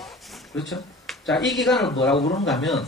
그렇죠? 자, 이 기간을 뭐라고 부르는가 하면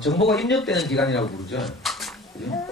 정보가 입력되는 기간이라고 부르죠.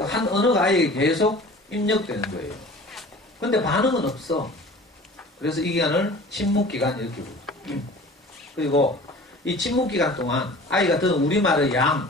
한 언어가 아이에게 계속 입력되는 거예요. 근데 반응은 없어. 그래서 이 기간을 침묵기간 이렇게 부르죠. 그리고 이 침묵기간 동안 아이가 듣는 우리말의 양,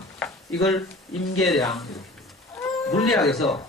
이걸 임계량 이렇게 부르죠. 물리학에서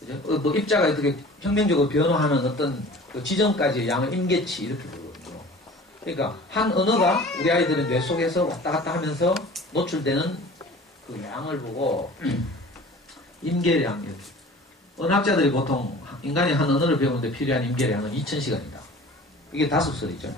그죠? 뭐 입자가 어떻게 혁명적으로 변화하는 어떤 그 지점까지의 양을 임계치 이렇게 부르거든요. 그러니까 한 언어가 우리 아이들의 뇌 속에서 왔다 갔다 하면서 노출되는 그 양을 보고 임계량 이렇게. 언어학자들이 보통 인간이 한 언어를 배우는데 필요한 임계량은 2000시간이다. 이게 다수설이죠.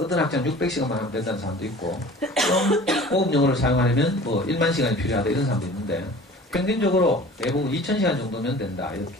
어떤 학자는 600시간만 하면 된다는 사람도 있고, 호흡 영어를 사용하려면 뭐 1만 시간이 필요하다 이런 사람도 있는데, 평균적으로 대부분 2000시간 정도면 된다 이렇게.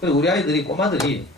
그리고 우리 아이들이 꼬마들이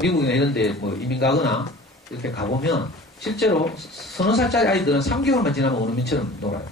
미국이나 이런 데 뭐 이민 가거나 이렇게 가보면 실제로 서너 살짜리 아이들은 3개월만 지나면 어른민처럼 놀아요.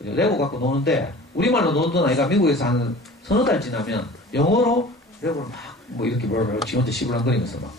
레고 갖고 노는데 우리말로 노던 아이가 미국에서 한 서너 달 지나면 영어로 레고를 막 뭐 이렇게 지 혼자 시부랑거리면서 막.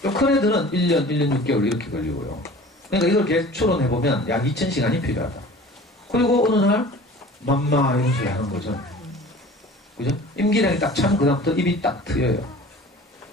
좀 큰 애들은 1년 6개월 이렇게 걸리고요. 그러니까 이걸 계속 추론해보면 약 2000시간이 필요하다. 그리고 어느 날 맘마 이런 소리 하는 거죠. 그죠? 임기량이 딱 차면 그다음부터 입이 딱 트여요.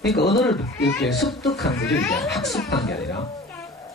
그러니까 언어를 이렇게 습득하는 거죠. 이게 학습하는 게 아니라.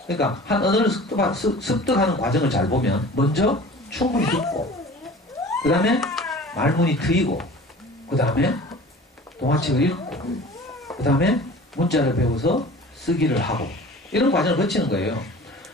그러니까 한 언어를 습득하는 과정을 잘 보면 먼저 충분히 듣고 그 다음에 말문이 트이고 그 다음에 동화책을 읽고 그 다음에 문자를 배워서 쓰기를 하고 이런 과정을 거치는 거예요.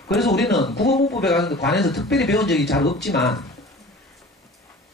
그래서 우리는 국어문법에 관해서 특별히 배운 적이 잘 없지만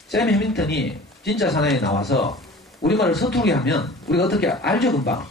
샘 해밍턴이 진짜 사나이에 나와서 우리말을 서투르게 하면 우리가 어떻게 알죠 금방.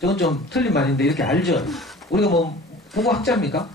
저건 좀 틀린 말인데 이렇게 알죠. 우리가 뭐 국어학자입니까?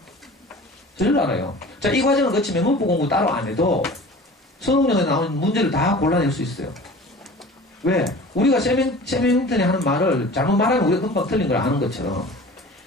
저절로 알아요. 자, 이 과정을 거치면 문법 공부 따로 안 해도 수능역에 나오는 문제를 다 골라낼 수 있어요. 왜? 우리가 샘 해밍턴이 하는 말을 잘못 말하면 우리가 금방 틀린 걸 아는 것처럼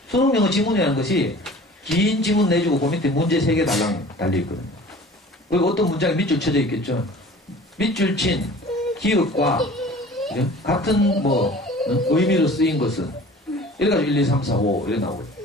수능영어 지문이라는 것이 긴 지문 내주고 그 밑에 문제 3개 달려있거든요. 그리고 어떤 문장에 밑줄 쳐져 있겠죠. 밑줄 친 기억과 같은 뭐 의미로 쓰인 것은 이래가지고 1, 2, 3, 4, 5 이렇게 나오거든요.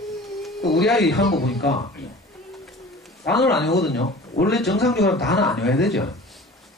우리 아이 하는 거 보니까 단어를 안 외우거든요. 원래 정상적으로 단어 안 외워야 되죠.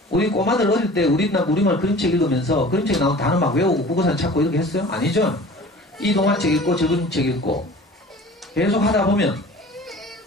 우리 꼬마들 어릴 때 우리말 그림책 읽으면서 그림책에 나온 단어 막 외우고 국어사전 찾고 이렇게 했어요? 아니죠. 이 동화책 읽고 저 그림책 읽고 계속 하다 보면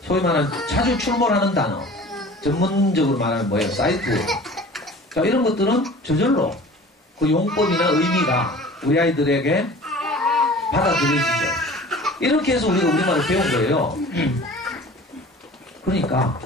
소위 말하는 자주 출몰하는 단어 전문적으로 말하면 뭐예요? 사이트. 자, 이런 것들은 저절로 그 용법이나 의미가 우리 아이들에게 받아들여지죠. 이렇게 해서 우리가 우리말을 배운 거예요. 그러니까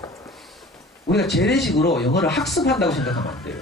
우리가 재래식으로 영어를 학습한다고 생각하면 안 돼요.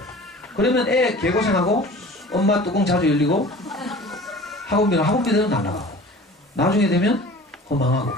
그러면 애 개고생하고 엄마 뚜껑 자주 열리고 학원비대로 날아가고 나중에 되면 허망하고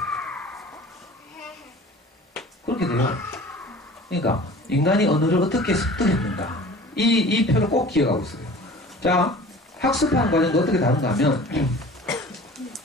그렇게 돼요. 그러니까 인간이 언어를 어떻게 습득했는가 이 표를 꼭 기억하고 있어요. 자, 학습하는 과정도 어떻게 다른가 하면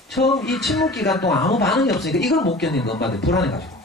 처음 이 침묵 기간 동안 아무 반응이 없으니까 이걸 못 견디는 거 엄마들 불안해가지고.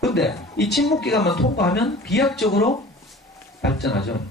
근데 이 침묵 기간만 통과하면 비약적으로 발전하죠.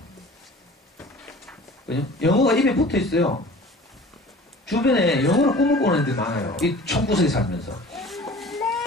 그죠? 영어가 입에 붙어 있어요. 주변에 영어로 꿈을 꾸는 애들이 많아요. 이 총구석에 살면서.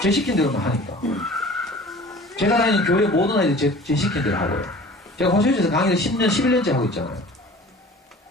제 시킨 대로만 하니까. 제가 다니는 교회 모든 아이들 제 시킨 대로 하고요. 제가 호시에서 강의를 10년, 11년째 하고 있잖아요.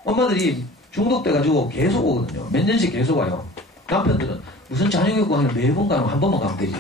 엄마들이 중독돼가지고 계속 오거든요. 몇 년씩 계속 와요. 남편들은 무슨 자녀교육 강의를 매번 가면 한 번만 가면 되지.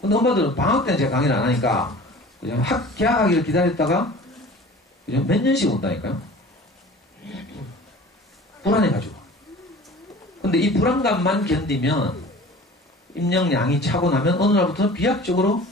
근데 엄마들은 방학 때는 제가 강의를 안 하니까 그냥 개학하기를 기다렸다가 그냥 몇 년씩 온다니까요. 불안해가지고. 근데 이 불안감만 견디면 입력량이 차고 나면 어느 날부터는 비약적으로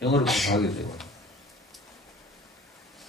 영어를 공부하게 되고.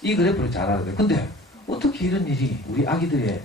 이 그래프를 잘 알아야 돼요. 근데 어떻게 이런 일이 우리 아기들의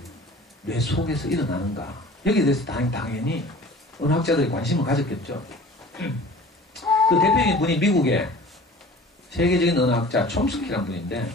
뇌 속에서 일어나는가? 여기에 대해서 당연히 언어학자들이 관심을 가졌겠죠. 그 대표적인 분이 미국의 세계적인 언어학자 촘스키라는 분인데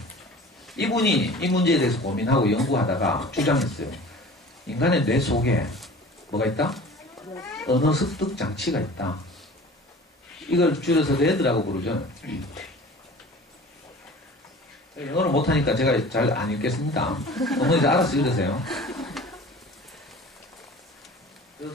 이분이 이 문제에 대해서 고민하고 연구하다가 주장했어요. 인간의 뇌 속에 뭐가 있다? 언어 습득 장치가 있다. 이걸 줄여서 레드라고 부르죠. 영어를 못하니까 제가 잘 안 읽겠습니다. 어머니들 알아서 읽으세요.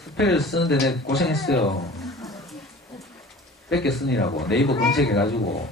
스펠 쓰는데 내가 고생했어요. 뺏겨 쓰느라고 네이버 검색해가지고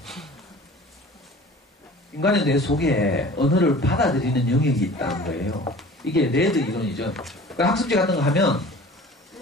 인간의 뇌 속에 언어를 받아들이는 영역이 있다는 거예요. 이게 레드 이론이죠. 그러니까 학습지 같은 거 하면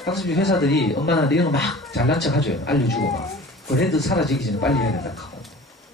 학습지 회사들이 엄마한테 이런 거 막 잘난 척 하죠. 알려주고 막. 그 레드 사라지기 전에 빨리 해야 된다 하고.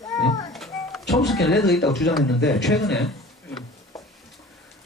네? 촘스키는 레드가 있다고 주장했는데 최근에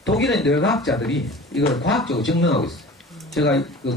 독일의 뇌과학자들이 이걸 과학적으로 증명하고 있어요. 제가 그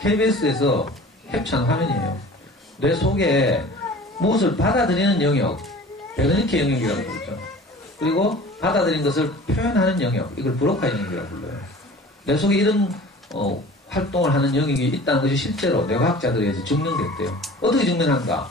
KBS에서 캡처한 화면이에요. 뇌 속에 무엇을 받아들이는 영역, 베르니케 영역이라고 부르죠. 그리고 받아들인 것을 표현하는 영역, 이걸 브로카 영역이라고 불러요. 뇌 속에 이런 활동을 하는 영역이 있다는 것이 실제로 뇌과학자들에 의해서 증명됐대요. 어떻게 증명한가?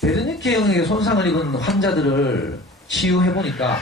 베르니케 영역에 손상을 입은 환자들을 치유해보니까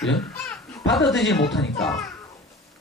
그죠? 받아들이지 못하니까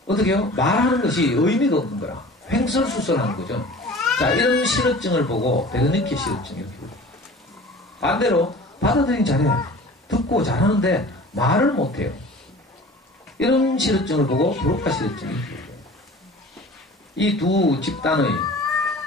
어떻게 해요? 말하는 것이 의미가 없는 거라. 횡설수설하는 거죠. 자, 이런 실어증을 보고 베르니케 실어증 이렇게 부르죠. 반대로 받아들이긴 잘해요. 듣고 잘하는데 말을 못해요. 이런 실어증을 보고 브로카 실어증 이렇게 부르죠. 이 두 집단의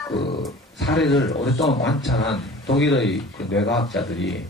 그 사례를 오랫동안 관찰한 독일의 그 뇌과학자들이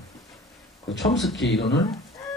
그 촘스키 이론을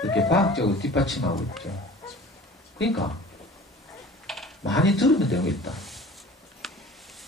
이렇게 과학적으로 뒷받침하고 있죠. 그러니까 많이 들으면 되겠다.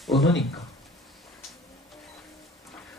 언어니까.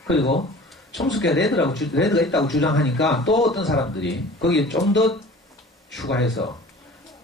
그리고 촘스키가 레드가 있다고 주장하니까 또 어떤 사람들이 거기에 좀 더 추가해서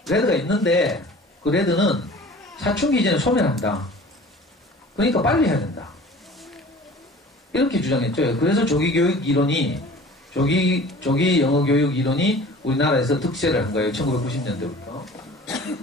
레드가 있는데 그 레드는 사춘기 이전에 소멸한다. 그러니까 빨리 해야 된다. 이렇게 주장했죠. 그래서 조기교육 이론이 조기 영어 교육 이론이 우리나라에서 득세를 한 거예요. 1990년대부터.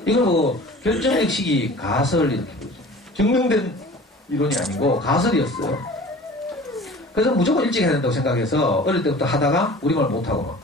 이걸 뭐 결정적 시기 가설 이렇게 부르죠. 증명된 이론이 아니고 가설이었어요. 그래서 무조건 일찍 해야 된다고 생각해서 어릴 때부터 하다가 우리말 못하고 막.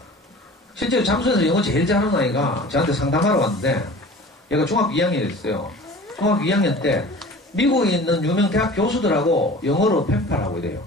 실제로 잠수에서 영어 제일 잘하는 아이가 저한테 상담하러 왔는데 얘가 중학교 2학년이었어요. 중학교 2학년 때 미국에 있는 유명 대학 교수들하고 영어로 펜팔하고 이래요.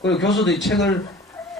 그리고 교수들이 책을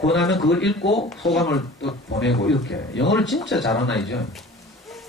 권하면 그걸 읽고 소감을 또 보내고 이렇게. 영어를 진짜 잘하는 아이죠.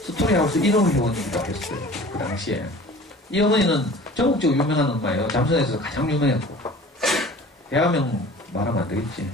스토리하우스 1호 회원이기도 했어요. 그 당시에. 이 어머니는 전국적으로 유명한 엄마예요. 잠수에서 가장 유명했고. 대화명 말하면 안 되겠지.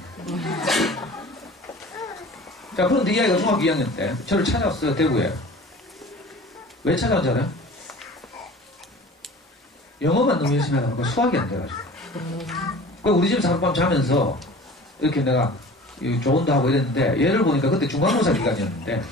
자, 그런데 이 아이가 중학교 2학년 때 저를 찾아왔어요. 대구에. 왜 찾아온 줄 알아요? 영어만 너무 열심히 하다 보니까 수학이 안 돼가지고. 그 우리 집에서 하룻밤 자면서 이렇게 내가 조언도 하고 이랬는데 얘를 보니까 그때 중간고사 기간이었는데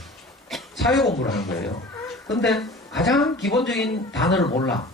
사회 공부를 하는 거예요. 근데 가장 기본적인 단어를 몰라.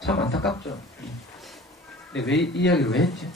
참 안타깝죠. 근데 왜 이 이야기를 왜 했지?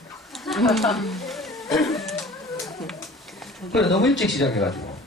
그래 너무 일찍 시작해가지고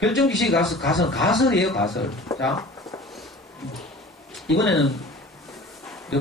결정기 시기 가설이에요. 가설. 자, 이번에는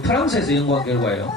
프랑스에서 연구한 결과예요.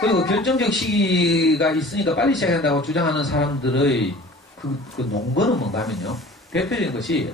그리고 결정적 시기가 있으니까 빨리 시작한다고 주장하는 사람들의 그 논거는 뭔가 하면요. 대표적인 것이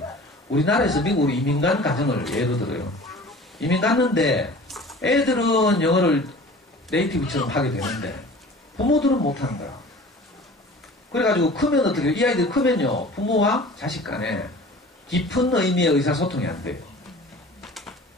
우리나라에서 미국으로 이민 간 가정을 예로 들어요. 이민 갔는데 애들은 영어를 네이티브처럼 하게 되는데 부모들은 못하는 거야. 그래가지고 크면 어떻게 해요? 이 아이들 크면요. 부모와 자식 간에 깊은 의미의 의사소통이 안 돼요.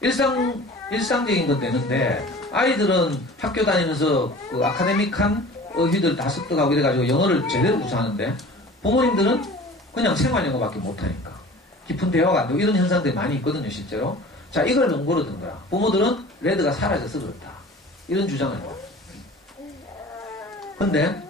일상적인 건 되는데 아이들은 학교 다니면서 그 아카데믹한 어휘들 다 습득하고 이래가지고 영어를 제대로 구사하는데 부모님들은 그냥 생활영어밖에 못하니까 깊은 대화가 안 되고 이런 현상들이 많이 있거든요. 실제로. 자, 이걸 논거로 든 거라. 부모들은 레드가 사라져서 그렇다. 이런 주장을 해요. 근데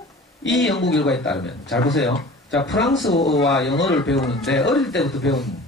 이 연구 결과에 따르면 잘 보세요. 자, 프랑스어와 영어를 배우는데 어릴 때부터 배운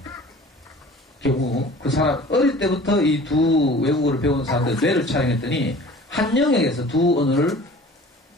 경우 그 사람 어릴 때부터 이 두 외국어를 배운 사람들 뇌를 촬영했더니 한 영역에서 두 언어를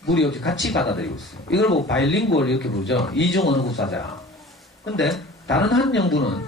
무리 없이 같이 받아들이고 있어요. 이걸 보고 바이링구얼 이렇게 부르죠. 이중 언어 구사자. 근데 다른 한 연구는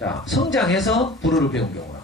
자, 성장해서 불어를 배운 경우라.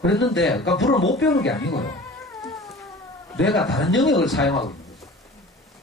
그랬는데 그러니까 불어를 못 배우는 게 아니고요. 뇌가 다른 영역을 사용하고 있는 거죠.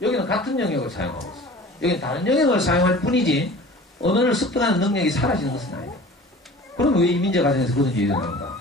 여기는 같은 영역을 사용하고 있어요. 여기는 다른 영역을 사용할 뿐이지 언어를 습득하는 능력이 사라지는 것은 아니에요. 그럼 왜 이민자 가정에서 그런 일이 일어나는가?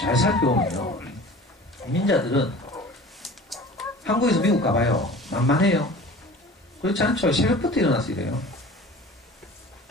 잘 살펴보면요. 이민자들은 한국에서 미국 가봐요. 만만해요. 그렇지 않죠? 새벽부터 일어나서 이래요.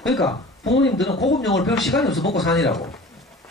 그러니까 부모님들은 고급 영어를 배울 시간이 없어 먹고 사니라고.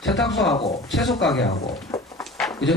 세탁소하고 채소 가게하고 그죠?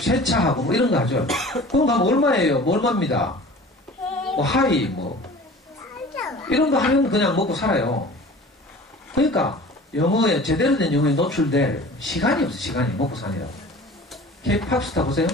세차하고 뭐 이런 거 하죠. 그럼 가면 얼마예요? 뭐 얼마입니다. 뭐 하이 뭐 이런 거 하면 그냥 먹고 살아요. 그러니까 영어에 제대로 된 영어에 노출될 시간이 없어. 시간이 먹고 사느라고. K-팝 스타 보세요.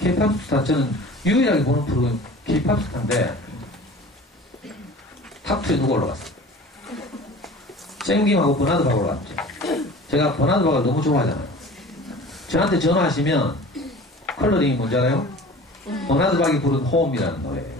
K-팝 스타 저는 유일하게 보는 프로그램 K-팝 스타인데 탑2에 누가 올라갔어? 생김하고 버나드바가 올라갔죠. 제가 버나드바가 너무 좋아하잖아요. 저한테 전화하시면 컬러링이 뭔지 알아요? 버나드박이 부른 홈이라는 노래예요.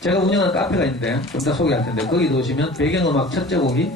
제가 운영하는 카페가 있는데 좀 이따 소개할 텐데 거기 넣으시면 배경음악 첫째 곡이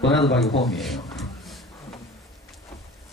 버나드박이 홈이에요.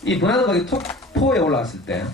이 버나드박이 톱4에 올라왔을 때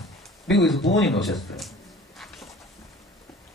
미국에서 부모님 오셨어요.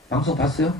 방송 봤어요?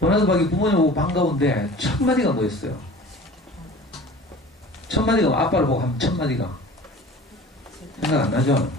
버나드박이 부모님 보고 반가운데 첫 마디가 뭐였어요? 첫 마디가 아빠를 보고 하면 첫 마디가 생각 안 나죠?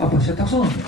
아빠 세탁소는요?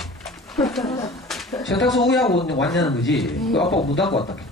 세탁소 왜 하고 왔냐는 거지. 그 아빠가 문 닫고 왔다 했죠.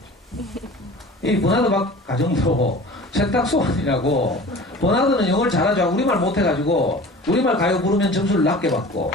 이 버나드박 가정도 세탁소원이라고. 버나드는 영어를 잘하죠. 우리말 못해가지고 우리말 가요 부르면 점수를 낮게 받고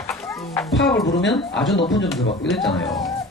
팝을 부르면 아주 높은 점수를 받고 이랬잖아요.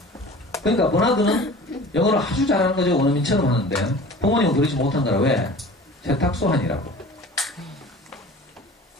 그러니까 버나드는 영어를 아주 잘하는 거죠. 원어민처럼 하는데 부모님은 그러지 못한 거라. 왜? 세탁소환이라고.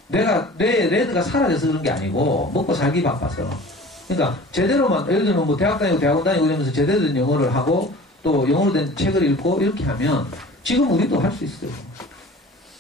내 레드가 사라져서 그런 게 아니고 먹고 살기 바빠서. 그러니까 제대로만 예를 들면 뭐 대학 다니고 대학원 다니고 이러면서 제대로 된 영어를 하고 또 영어로 된 책을 읽고 이렇게 하면 지금 우리도 할 수 있어요.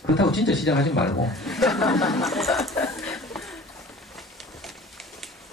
그렇다고 진짜 시작하지 말고.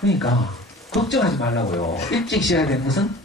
그러니까 걱정하지 말라고요. 일찍 시작해야 되는 것은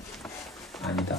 아니다.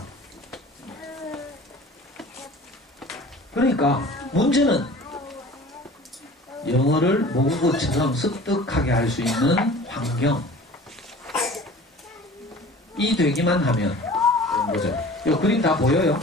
그러니까 문제는 영어를 모국어처럼 습득하게 할 수 있는 환경 이 되기만 하면 그런 거죠. 이 그림 다 보여요?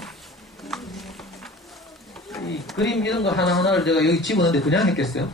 이 그림 이런 거 하나하나를 제가 여기 집어넣는데 그냥 했겠어요?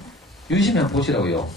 유심히 한번 보시라고요.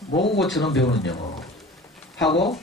모국어처럼 배우는 영어 하고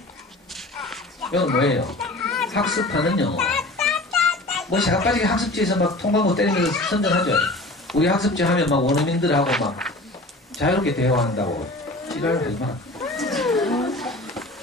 이건 뭐예요? 학습하는 영어. 뭐 자각까지 학습지에서 막 통방구 때리면서 선전하죠. 우리 학습지 하면 막 원어민들하고 막 자유롭게 대화한다고 지랄을 하지 마라.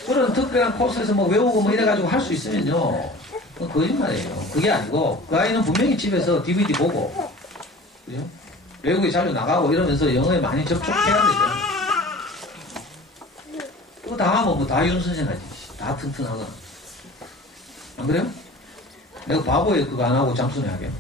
그런 특별한 코스에서 뭐 외우고 뭐 이래가지고 할 수 있으면요. 그건 거짓말이에요. 그게 아니고 그 아이는 분명히 집에서 DVD 보고 그죠? 외국에 자주 나가고 이러면서 영어에 많이 접촉해야 되죠. 그거 다 하면 뭐 다 윤선생하지. 다 튼튼하거나. 안 그래요? 내가 바보에 그거 안 하고 장순에 하게.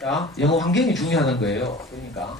자, 영어 환경이 중요하다는 거예요. 그러니까.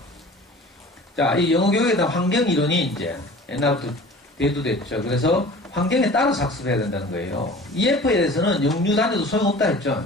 자, 이 영어 교육에 대한 환경 이론이 이제 옛날부터 대두됐죠. 그래서 환경에 따라서 학습해야 된다는 거예요. EF에 대해서는 영유 다녀도 소용없다 했죠.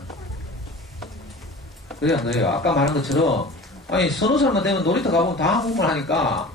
그래 안 그래요? 아까 말한 것처럼 아니 서너 살만 되면 놀이터 가보면 다 한국말 하니까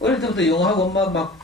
어릴 때부터 영어하고 엄마 막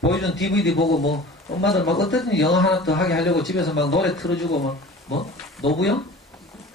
보여준 DVD 보고 뭐 엄마들 막 어떻게든 영어 하나 더 하게 하려고 집에서 막 노래 틀어주고 막 뭐? 노부영?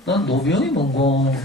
난 노부영이 뭔고.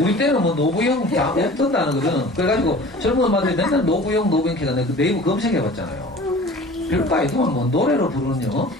우리 때는 뭐 노부영 다 없던 단어거든. 그래가지고 젊은 엄마들이 맨날 노부영 캐가 내가 그 네이버 검색해봤잖아요. 별거 아니더만 뭐 노래로 부르는 영어?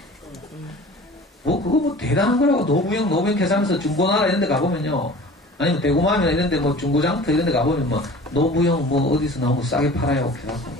뭐 그거 뭐 대단한 거라고. 노부영 캐서 하면서 중고나라 이런 데 가보면요. 아니면 대구마음이나 이런 데 뭐 중고장터 이런 데 가보면 뭐 노부영 뭐 어디서 너무 싸게 팔아요. 해갖고.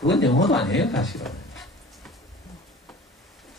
그건 영어도 아니에요 사실은.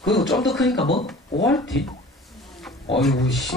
그리고 좀 더 크니까 뭐 ORT? 어이구 씨.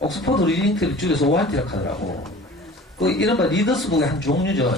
옥스퍼드 리딩트를 줄여서 ORT라고 하더라고. 그 이른바 리더스북의 한 종류죠.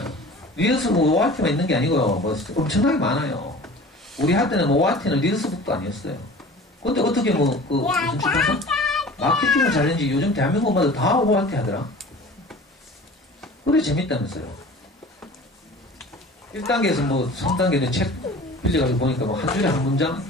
리더스북 ORT만 있는 게 아니고요. 뭐 엄청나게 많아요. 우리 할 때는 뭐 ORT는 리더스북도 아니었어요. 근데 어떻게 뭐 그 무슨 집에서 마케팅을 잘했는지 요즘 대한민국 엄마들 다 ORT 하더라. 그래 재밌다면서요. 1단계에서 뭐 3단계는 책 빌려가지고 보니까 뭐 한 줄에 한 문장?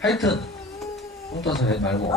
하여튼 엉뚱한 소리 하지 말고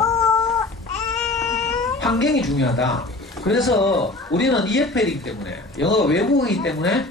환경이 중요하다. 그래서 우리는 EFL이기 때문에 영어가 외국어이기 때문에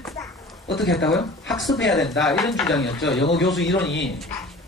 어떻게 했다고요? 학습해야 된다 이런 주장이었죠. 영어 교수 이론이.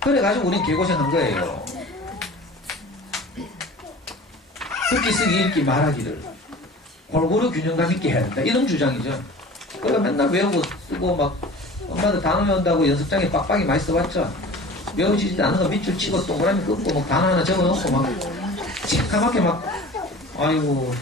그래가지고 우리는 개고생한 거예요. 듣기 쓰기 읽기 말하기를 골고루 균형감 있게 해야 된다 이런 주장이죠. 그러니까 맨날 외우고 쓰고 막 엄마들 단어 외운다고 연습장에 빡빡이 많이 써봤죠. 외워지지도 않은 거 밑줄 치고 동그라미 긋고 뭐 단어 하나 적어놓고 막 새까맣게 막 아이고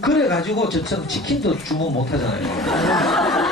그래가지고 저처럼 치킨도 주문 못하잖아요.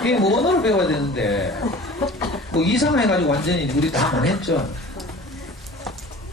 이게 뭐 언어를 배워야 되는데 뭐 이상해가지고 완전히 우리 다 망했죠.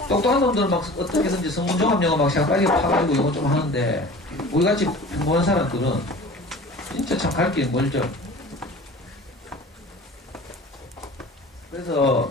똑똑한 놈들은 막 어떻게든지 성문종합 영어 막 시간 빨리 파가지고 영어 좀 하는데 우리같이 평범한 사람들은 진짜 참 갈 길이 멀죠. 그래서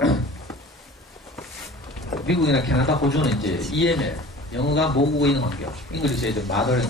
미국이나 캐나다, 호주는 이제 EML 영어가 모국어인 환경, 잉글리시에 좀 마더랭.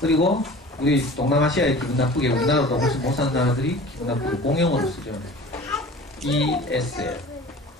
그리고 우리 동남아시아에 기분 나쁘게 우리나라도 훨씬 못 사는 나라들이 기분 나쁘게 공용어를 쓰죠. ESL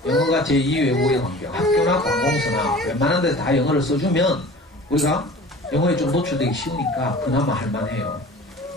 영어가 제2 외국어인 환경, 학교나 공공서나 웬만한 데서 다 영어를 써주면 우리가 영어에 좀 노출되기 쉬우니까 그나마 할만해요.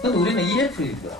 근데 우리는 EFL이더라.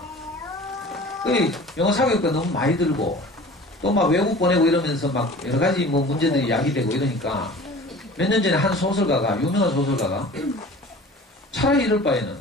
영어 사교육과 너무 많이 들고 또 막 외국 보내고 이러면서 막 여러 가지 뭐 문제들이 야기되고 이러니까 몇 년 전에 한 소설가가, 유명한 소설가가 차라리 이럴 바에는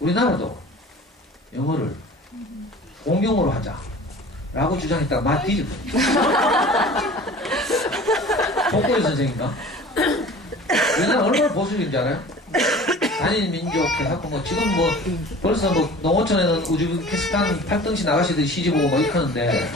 우리나라도 영어를 공용어로 하자 라고 주장했다가 막 뒤집어요. 복고일 선생인가? 우리나라 얼마나 보수적인지 알아요? 단일 민족 해갖고 뭐 지금 뭐 벌써 뭐 농어촌에는 우즈베키스탄 팔등신 아가씨들이 시집오고 막 이렇게 하는데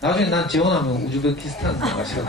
나중에 난 재혼하면 우즈베키스탄 아가씨라고.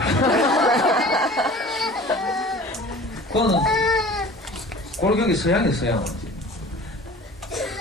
그거는 골격이 서양이에요, 서양은.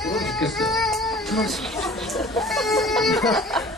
그러고 죽겠어요.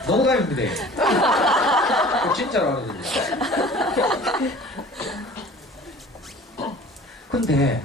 농담입니다. 진짜로 알아요. 근데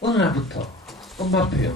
어느 날부터 엄마 표현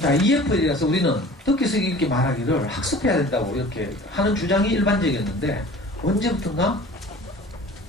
자, EFL이라서 우리는 듣기 쓰기 읽기 말하기를 학습해야 된다고 이렇게 하는 주장이 일반적이었는데 언제부턴가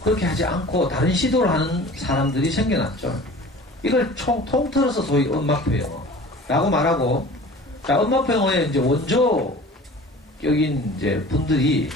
그렇게 하지 않고 다른 시도를 하는 사람들이 생겨났죠. 이걸 통틀어서 소위 엄마표 영어라고 말하고, 자, 엄마표 영어의 이제 원조격인 이제 분들이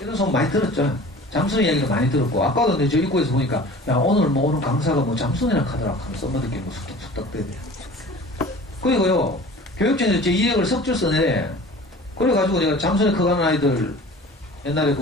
이런 소문 많이 들었죠. 잠순의 이야기도 많이 들었고, 아까도 근데 저 입구에서 보니까, 야, 오늘 강사가 뭐 잠순이랑 하더라 하면서 엄마들끼리 뭐 숙덕대대. 그리고요, 교육청에서 제 2학을 석줄 써내. 그래가지고 내가 잠순에 커가는 아이들, 옛날에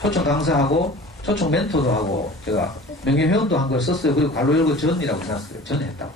초청 강사하고, 초청 멘토도 하고, 제가 명예회원도 한 걸 썼어요. 그리고 갈로 열고 전이라고 해놨어요. 전 했다고.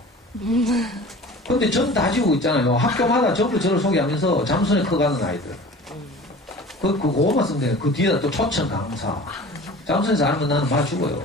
근데 전 다 지우고 있잖아요. 학교마다 전부 저를 소개하면서 잠순에 커가는 아이들. 그거만 쓰면 돼요. 그 뒤에다 또 초청 강사. 잠수에서 알면 나는 말 죽어요.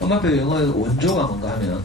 엄마표 영어의 원조가 뭔가 하면,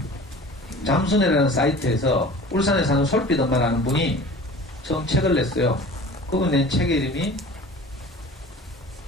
잠순회라는 사이트에서 울산에 사는 솔빛 엄마라는 분이 처음 책을 냈어요. 그분 낸 책의 이름이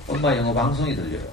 엄마 영어 방송이 들려요.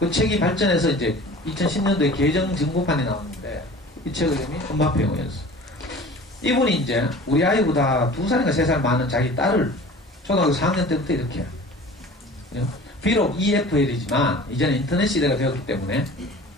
그 책이 발전해서 이제 2010년도에 개정 증고판이 나왔는데, 이 책의 이름이 엄마표 영어였어. 이분이 이제 우리 아이보다 2살인가 3살 많은 자기 딸을 초등학교 4학년 때부터 이렇게 해요. 비록 EFL이지만 이제는 인터넷 시대가 되었기 때문에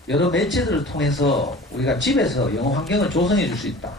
여러 매체들을 통해서 우리가 집에서 영어 환경을 조성해 줄 수 있다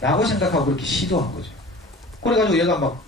라고 생각하고 그렇게 시도한 거죠. 그래가지고 얘가 막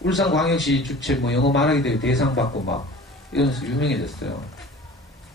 울산광역시 주최 뭐 영어 말하기 대회 대상 받고 막 이러면서 유명해졌어요.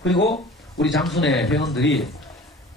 그리고 우리 잠순회 회원들이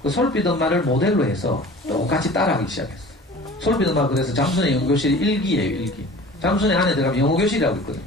그 솔빛 엄마를 모델로 해서 똑같이 따라하기 시작했어요. 솔빛 엄마 그래서 잠순회 영어교실이 1기예요, 1기. 잠순회 안에 들어가면 영어교실이라고 있거든요.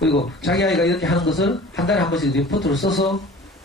그리고 자기 아이가 이렇게 하는 것을 한 달에 한 번씩 리포트를 써서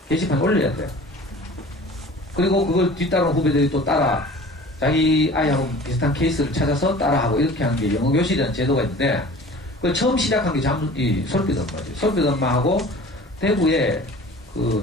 게시판에 올려야 돼요. 그리고 그걸 뒤따르는 후배들이 또 따라 자기 아이하고 비슷한 케이스를 찾아서 따라하고 이렇게 하는 게 영어교실이라는 제도가 있는데, 그걸 처음 시작한 게 솔빛 엄마죠. 솔빛 엄마하고 대구에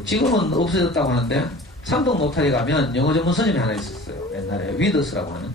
지금은 없어졌다고 하는데 삼동 노타리 가면 영어 전문 선생님이 하나 있었어요. 옛날에 위더스라고 하는.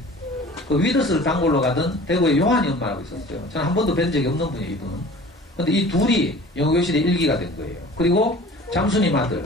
그 위더스를 단골로 가던 대구에 요한이 엄마라고 있었어요. 저는 한 번도 뵌 적이 없는 분이에요, 이분은. 근데 이 둘이 영어교실의 1기가 된 거예요. 그리고 잠순이 아들을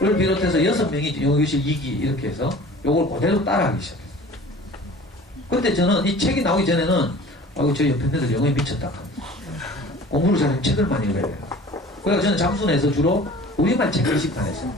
비롯해서 6명이 영어교실 2기 이렇게 해서 요걸 그대로 따라하기 시작했어요. 근데 저는 이 책이 나오기 전에는 저 옆에 애들 영어에 미쳤다 하면서 공부를 잘하면 책을 많이 읽어야 돼요. 그래서 저는 잠순에서 주로 우리말 책 게시판에서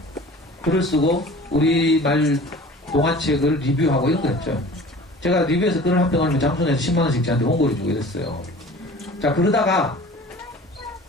글을 쓰고 우리말 동화책을 리뷰하고 이런 거 했죠. 제가 리뷰해서 글을 한 편 올리면 잠순에서 10만원씩 저한테 홍보를 주고 이랬어요. 자, 그러다가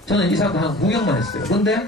저는 이 사람도 한 구경만 했어요. 근데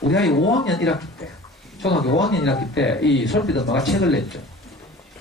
우리 아이 5학년 1학기 때 초등학교 5학년 1학기 때 이 솔빛 엄마가 책을 냈죠.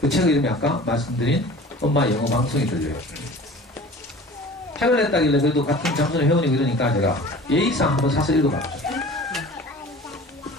그 책의 이름이 아까 말씀드린 엄마 영어 방송이 들려요. 책을 냈다길래 그래도 같은 잠수는 회원이고 이러니까 제가 예의상 한번 사서 읽어봤죠.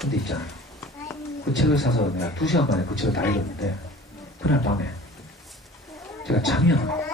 근데 있잖아요. 그 책을 사서 내가 2시간 만에 그 책을 다 읽었는데 그날 밤에 제가 잠이 안 와요.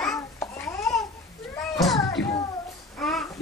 가슴이 뛰고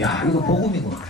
야 이거 복음이구나.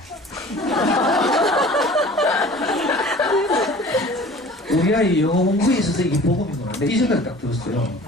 우리 아이 영어 공부에 있어서 이게 복음이구나. 근데 이 생각이 딱 들었어요.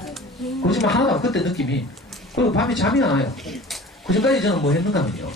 그렇지만 하나도 그때 느낌이. 그리고 밤에 잠이 안 와요. 그 전까지 저는 뭐 했는가 하면요.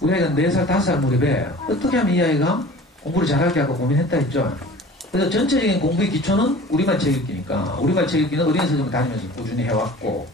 우리 아이가 4살, 5살 무렵에 어떻게 하면 이 아이가 공부를 잘하게 하고 고민했다 했죠. 그래서 전체적인 공부의 기초는 우리말 책 읽기니까 우리말 책 읽기는 어린이 서점을 다니면서 꾸준히 해왔고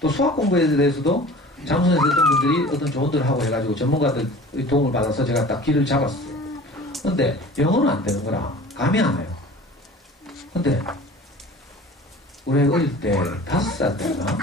또 수학 공부에 대해서도 장소에서 어떤 분들이 어떤 조언들을 하고 해가지고 전문가들의 도움을 받아서 제가 딱 길을 잡았어요. 근데 영어는 안 되는 거라 감이 안 와요. 근데 우리 어릴 때 5살 때가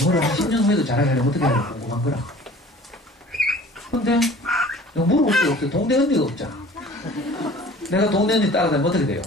영어를 한 10년 후에도 잘하게 하려면 어떻게 하려고 궁금한 거라. 근데 물어볼 게 없어요. 동네 언니가 없잖아. 내가 동네 언니 따라다니면 어떻게 돼요?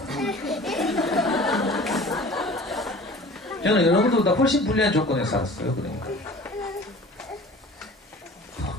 저는 여러분들보다 훨씬 불리한 조건에 살았어요.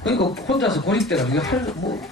그러니까 혼자서 고립돼가지고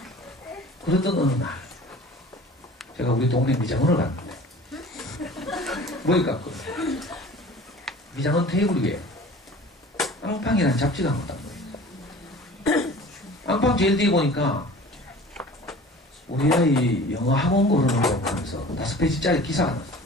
그러던 어느 날 제가 우리 동네 미장원을 갔는데 뭘 갔거든요. 미장원 테이블 위에 앙팡이라는 잡지가 한번 딱 놓여있어요. 앙팡 제일 뒤에 보니까 우리 아이 영어 학원 고르는 거 하면서 5페이지짜리 기사가 났어요.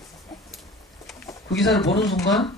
그 기사를 보는 순간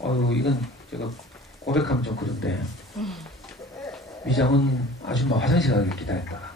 이건 제가 고백하면 좀 그런데 미장은 아줌마 화장실 가길 기다렸다가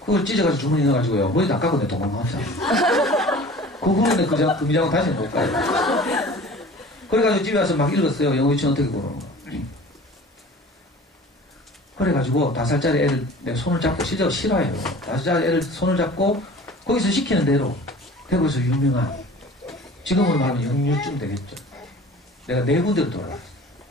그걸 찢어가지고 주머니 넣어가지고요 머리 닦아고 내 도망갔잖아. 그 후로는 그 미장은 다시 못 가요. 그래가지고 집에 와서 막 읽었어요. 영어 유치원 어떻게 고르는 거. 그래가지고 5살짜리 애를 내 손을 잡고 실제로 싫어해요. 5살짜리 애를 손을 잡고 거기서 시키는 대로 대구에서 유명한 지금으로 말하면 영유쯤 되겠죠. 내가 4군데로 돌아갔어.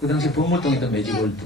그 당시 범물동에 있던 매직월드,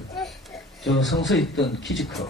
저 성서에 있던 키즈클럽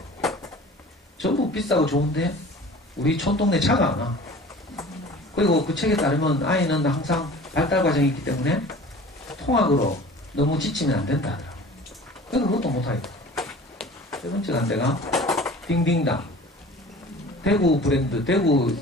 전부 비싸고 좋은데 우리 촌동네 차가 안 와. 그리고 그 책에 따르면 아이는 항상 발달 과정이 있기 때문에 통학으로 너무 지치면 안 된다 하더라고. 그러니까 그것도 못하겠다. 3번째 간 데가 딩딩당. 대구 브랜드, 대구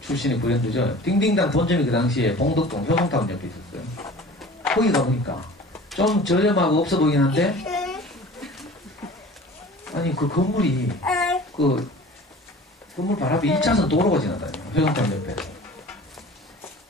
출신의 브랜드죠. 딩딩당 본점이 그 당시에 봉덕동 효성타운 옆에 있었어요. 거기 가보니까 좀 저렴하고 없어 보이긴 한데 아니 그 건물이 그 건물 바로 앞에 2차선 도로가 지나다녀요. 효성타운 옆에.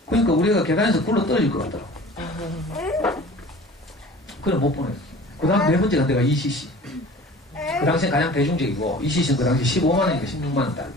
그러니까 우리가 계단에서 굴러 떨어질 것 같더라고. 그래 못 보냈어. 그 다음 4번째 간 데가 ECC. 그 당시엔 가장 대중적이고 ECC는 그 당시 15만원이니까 16만원 달러.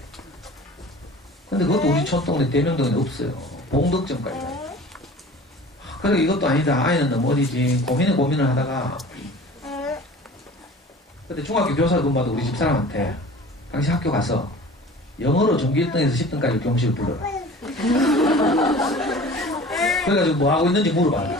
근데 그것도 우리 촌동네 대명동에는 없어요. 봉덕점까지 가요. 그래 이것도 아니다. 아이는 너무 어리지. 고민을 하다가 그때 중학교 교사 근무하던 우리 집사람한테 당시 학교 가서 영어로 전교 1등에서 10등까지 교무실을 불러라. 그래가지고 뭐 하고 있는지 물어봐.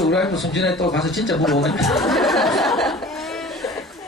우리 아이도 순진하게 또 가서 진짜 물어보니까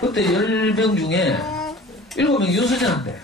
그때 10명 중에 7명이 윤수진한테.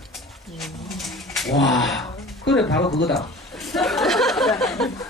와 그래 바로 그거다.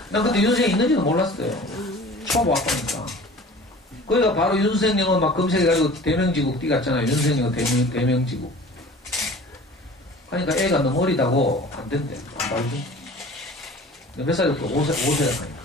난 그때 윤수진이 있는지도 몰랐어요. 초보 학과니까. 그러니까 바로 윤수생영어 막 검색해가지고 대명지국 뛰갔잖아요. 윤수생영어 대명지국. 하니까 애가 너무 어리다고 안 된대. 안 봐주지. 몇 살이었고 5세가 가니까.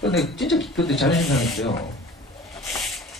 근데 진짜 그때 자존심 상했어요.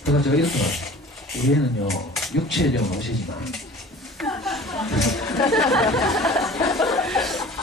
그래서 제가 이렇게 말했어요. 우리 애는요 육체적은 오시지만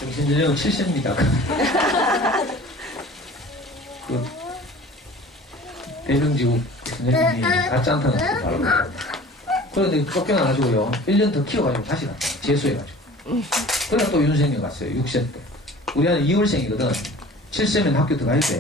정신적으로 70입니다. 그 대명지국 선생님이 가짜 않다는 거 바로 그런데 쫓겨나가지고요 1년 더 키워가지고 다시 갔다 재수해가지고 그러니까 또 윤생이 갔어요. 6세 때 우리 아는 2월생이거든. 7세면 학교 들어가야 돼.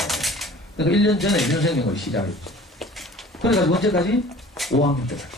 그러니까 1년 전에 윤생명을 시작했죠. 그래가지고 언제까지? 5학년 때까지.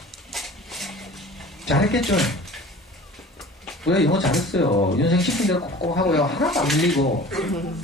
잘했겠죠. 우리가 영어 잘했어요. 윤생 시킨 대로 꼭꼭 하고요. 하나도 안 밀리고.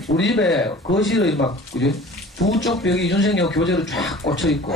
우리 집에 거실에 막, 그지? 두 쪽 벽이 윤생영 교재로 쫙 꽂혀있고.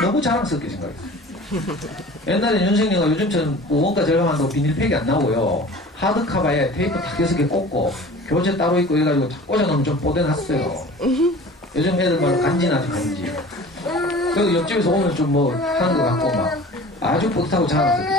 너무 자랑스럽게 생각했어요. 옛날에 윤생영은 요즘처럼 원가 절감한다고 비닐팩이 안 나오고요. 하드카바에 테이프 딱 6개 꽂고, 교재 따로 있고 해가지고 다 꽂아놓으면 좀 뽀대놨어요. 요즘 애들 막 간지나지, 간지. 그리고 옆집에서 오면 좀 뭐 하는 것 같고 막 아주 뿌듯하고 자랑스럽게.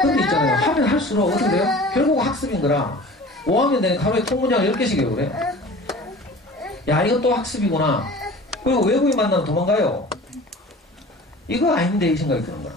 근데 있잖아요. 하면 할수록 어떻게 돼요? 결국 학습인 거라. 5학년 되니까 하루에 통문장을 10개씩 해요, 그래. 야, 이거 또 학습이구나. 그리고 외국인 만나면 도망가요. 이거 아닌데, 이 생각이 드는 거야.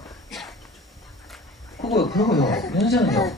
그거요. 윤생은요.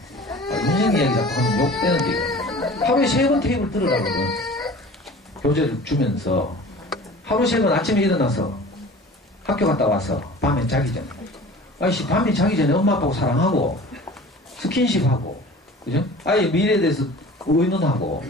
윤생 이야기 자꾸 하면 욕 빼는데, 이거. 하루에 3번 테이블 들으라거든. 교재를 주면서. 하루 3번 아침에 일어나서 학교 갔다 와서 밤에 자기 전에. 아이씨, 밤에 자기 전에 엄마 아빠하고 사랑하고, 스킨십하고, 그죠? 아예 미래에 대해서 의논하고,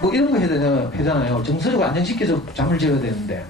뭐 이런 거 해야 되잖아요. 정서적으로 안정시켜서 잠을 재워야 되는데,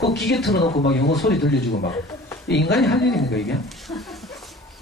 그 기계 틀어놓고 막 영어 소리 들려주고 막, 인간이 할 일입니까, 이게?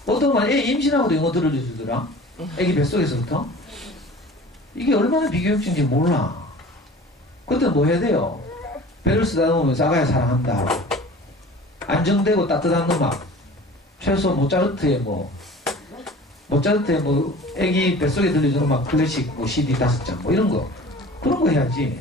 어떤 말, 애 임신하고도 영어 들려주더라? 애기 뱃속에서부터? 이게 얼마나 비교육적인지 몰라. 그때 뭐 해야 돼요? 배를 쓰다 보면서 아가야 사랑한다. 안정되고 따뜻한 음악. 최소 모차르트의 애기 뱃속에 들려주는 막 클래식 CD 5장 이런 거. 그런 거 해야지.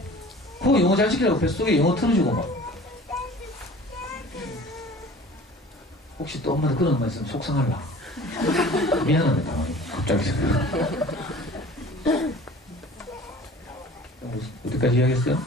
그거 영어 잘 시키려고 뱃속에 영어 틀어주고 막. 혹시 또 엄마한테 그런 말 있으면 속상할라. 미안합니다. 갑자기 생각. 어디까지 이야기했어요?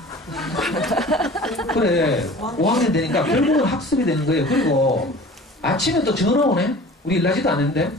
그래, 5학년 되니까 결국은 학습이 되는 거예요. 그리고 아침에 또 전화 오네? 우리 일하지도 않는데?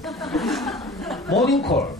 모닝콜.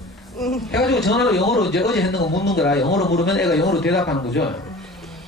해가지고 전화로 영어로 이제 어제 했는 거 묻는 거라 영어로 물으면 애가 영어로 대답하는 거죠.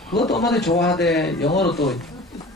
그것도 엄마들 좋아하대. 영어로 또,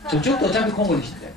저쪽도 어차피 콩글리시대.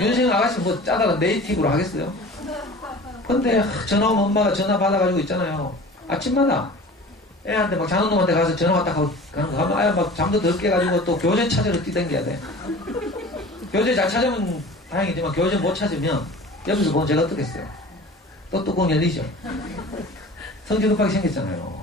윤생 아가씨 뭐 짜다가 네이티브로 하겠어요? 근데 전화 오면 엄마가 전화 받아가지고 있잖아요. 아침마다. 애한테 막 장원놈한테 가서 전화 왔다 가는 거 하면 아야 막 잠도 덜 깨가지고 또 교재 찾으러 뛰댕겨야 돼. 교재 잘 찾으면 다행이지만 교재 못 찾으면 옆에서 보면 제가 어떻겠어요? 또 뚜껑 열리죠. 성질 급하게 생겼잖아요.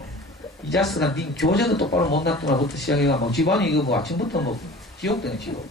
이 자스가 니 교재도 똑바로 못 놔두나부터 시작해가 막 집안이 이거 뭐 아침부터 뭐 지옥되네 지옥.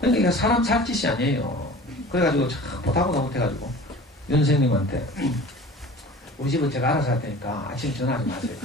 그러니까 사람 살 짓이 아니에요. 그래가지고 참 보다보다 못해가지고 윤생님한테 우리 집은 제가 알아서 할 테니까 아침에 전화하지 마세요.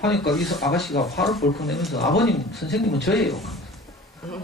하니까 이 아가씨가 화를 벌컥 내면서 아버님, 선생님은 저예요.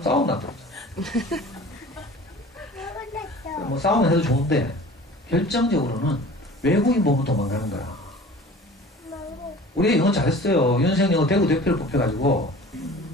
싸움 났다. 뭐 싸움은 해도 좋은데 결정적으로는 외국인 보면 도망가는 거야. 우리가 영어 잘했어요. 윤생영어 대구 대표를 뽑혀가지고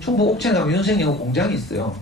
충북 옥천에 가면 윤생영어 공장이 있어요.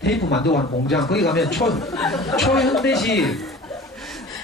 테이프 만들고 하는 공장. 거기 가면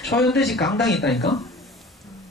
초현대식 강당이 있다니까?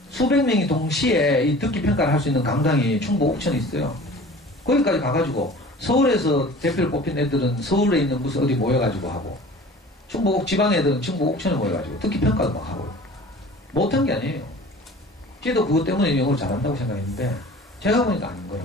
수백 명이 동시에 이 듣기 평가를 할 수 있는 강당이 충북 옥천에 있어요. 거기까지 가가지고 서울에서 대표를 뽑힌 애들은 서울에 있는 무슨 어디 모여가지고 하고 충북 지방 애들은 충북 옥천에 모여가지고 듣기 평가도 막 하고 못한 게 아니에요. 쟤도 그것 때문에 영어를 잘한다고 생각했는데 제가 보니까 아닌 거야.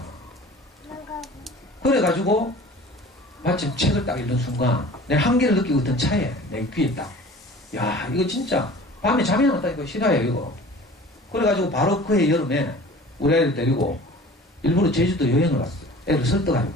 그래가지고 마침 책을 딱 읽는 순간 내 한계를 느끼고 있던 차에 내 귀에 딱 야 이거 진짜 밤에 잠이 안 왔다니까 싫어요 이거. 그래가지고 바로 그해 여름에 우리 아이를 데리고 일부러 제주도 여행을 왔어요. 애를 설득하려고.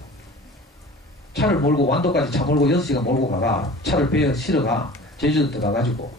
차를 몰고 완도까지 차 몰고 6시간 몰고 가가 차를 배에 실어가 제주도 들어가가지고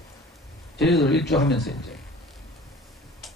제주도를 일주하면서 이제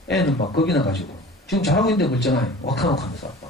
애는 막 겁이 나가지고 지금 잘하고 있는데 멀쩡하니 왁하노하면서 아빠.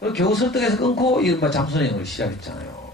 그리고 겨우 설득해서 끊고 이른바 잠수여행을 시작했잖아요.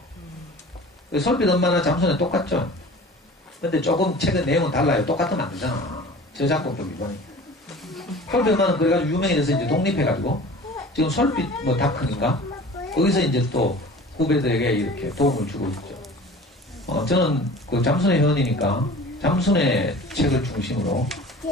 설빛 엄마나 잠수는 똑같죠. 근데 조금 책의 내용은 달라요. 똑같으면 안 되잖아. 저작권법 위반이. 설빛 엄마는 그래가지고 유명해져서 이제 독립해가지고 지금 설빛 뭐 다크인가? 거기서 이제 또 후배들에게 이렇게 도움을 주고 있죠. 저는 그 잠순의 회원이니까 잠순의 책을 중심으로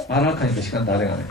말할 하니까 시간 다 돼가네.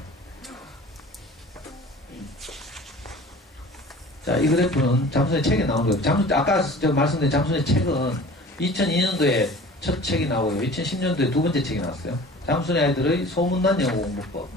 자, 이 그래프는 잠순의 책에 나온 거예요. 아까 저 말씀드린 잠순의 책은 2002년도에 첫 책이 나오고요. 2010년도에 두 번째 책이 나왔어요. 잠순의 아이들의 소문난 영어 공부법.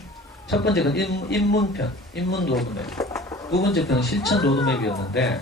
첫 번째는 입문편, 입문 로드맵. 두 번째 편은 실천 로드맵이었는데,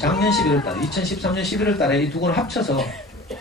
작년 11월 달에, 2013년 11월 달에 이 두 권을 합쳐서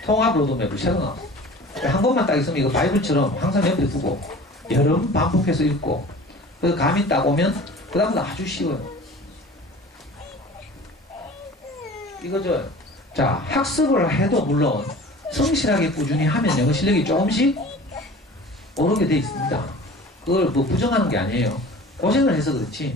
통합 로드맵을 새로 나왔어. 한 권만 딱 있으면 이거 바이블처럼 항상 옆에 두고 여러 번 반복해서 읽고 그래서 감이 딱 오면 그 다음부터 아주 쉬워요. 이거죠. 자, 학습을 해도 물론 성실하게 꾸준히 하면 영어 실력이 조금씩 오르게 돼 있습니다. 그걸 뭐 부정하는 게 아니에요. 고생을 해서 그렇지.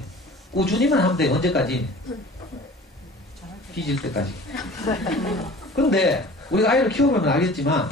꾸준히만 하면 돼요. 언제까지? 뒤질 때까지. 근데 우리가 아이를 키워보면 알겠지만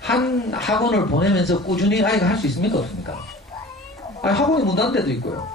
한 학원을 보내면서 꾸준히 아이가 할 수 있습니까? 없습니까? 아니, 학원이 문 닫는 데도 있고요.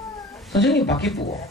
선생님이 바뀌고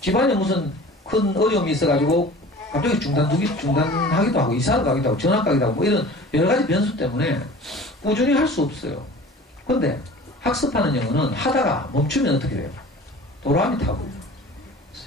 집안에 무슨 큰 어려움이 있어가지고 갑자기 중단하기도 하고 이사를 가기도 하고 전학 가기도 하고 뭐 이런 여러 가지 변수 때문에 꾸준히 할 수 없어요. 근데 학습하는 영어는 하다가 멈추면 어떻게 돼요? 도라미 타고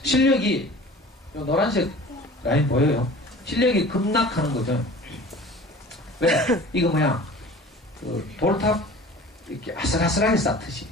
실력이 요 노란색 라인 보여요? 실력이 급락하는 거죠. 왜? 이거 뭐야? 그 돌탑 이렇게 아슬아슬하게 쌓듯이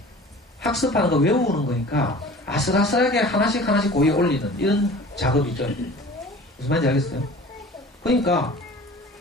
학습하는 거 외우는 거니까 아슬아슬하게 하나씩 고에 올리는 이런 작업이죠. 무슨 말인지 알겠어요? 그러니까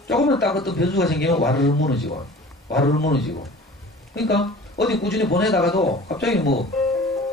조금만 딱 어떤 변수가 생기면 와르르 무너지고 그러니까 어디 꾸준히 보내다가도 갑자기 뭐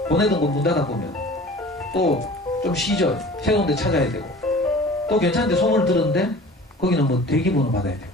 보내던 거 문 닫아 보면 또 좀 쉬죠. 새로운 데 찾아야 되고 또 괜찮은데 소문을 들었는데 거기는 뭐 대기번호 받아야 되고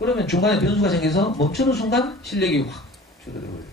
그러면 중간에 변수가 생겨서 멈추는 순간 실력이 확 줄어들어버리죠.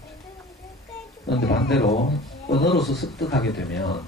그런데 반대로 언어로서 습득하게 되면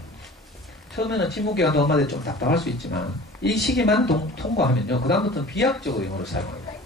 처음에는 침묵기간도 엄마들 좀 답답할 수 있지만 이 시기만 통과하면요. 그 다음부터는 비약적으로 영어를 사용하게 돼요.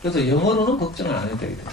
그래서 영어로는 걱정을 안 해도 되게 돼요.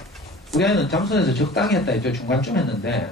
우리 아이는 잠수에서 적당히 했다 했죠. 중간쯤 했는데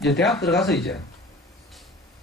이제 대학 들어가서 이제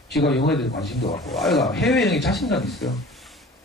지가 영어에 대해 관심도 갖고 아이가 해외여행에 자신감이 있어요.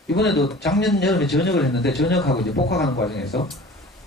이번에도 작년 여름에 전역을 했는데 전역하고 이제 복학하는 과정에서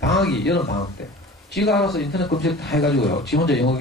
방학이 여름 방학 때 지가 알아서 인터넷 검색 다 해가지고요. 지 혼자 영어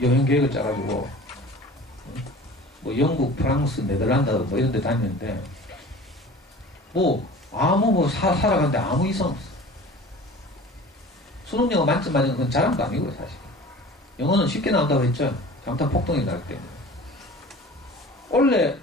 여행 계획을 짜가지고 뭐 영국, 프랑스, 네덜란드 뭐 이런 데 다녔는데 살아가는데 아무 이상 없어. 수능 영어 만점 맞은 건 자랑도 아니고요, 사실. 영어는 쉽게 나온다고 했죠. 잠깐 폭동이 날 때문에. 원래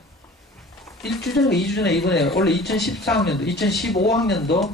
1주 전에 2주 전에 이번에 원래 2014학년도 2015학년도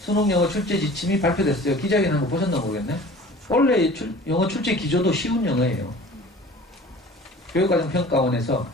수능 영어 출제 지침이 발표됐어요. 기자회견 한 거 보셨나 모르겠네. 원래 영어 출제 기조도 쉬운 영어예요. 교육과정평가원에서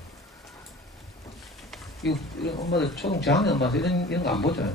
이런 엄마들 초등 저학년 엄마들 이런 거 안 보죠.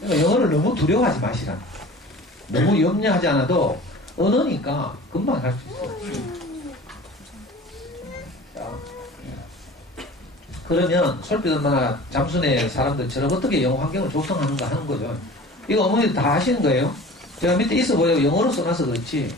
그러니까 영어를 너무 두려워하지 마시라. 너무 염려하지 않아도 언어니까 금방 할 수 있어요. 자, 그러면 솔빛 엄마나 잠수내 사람들처럼 어떻게 영어 환경을 조성하는가 하는 거죠. 이거 어머니들 다 하시는 거예요. 제가 밑에 있어 보여요. 영어로 써놔서 그렇지.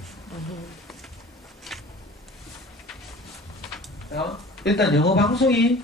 자, 일단 영어 방송이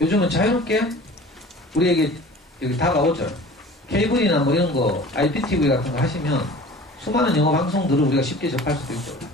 요즘은 자유롭게 우리에게 여기 다가오죠. 케이블이나 뭐 이런 거, IPTV 같은 거 하시면 수많은 영어 방송들을 우리가 쉽게 접할 수도 있고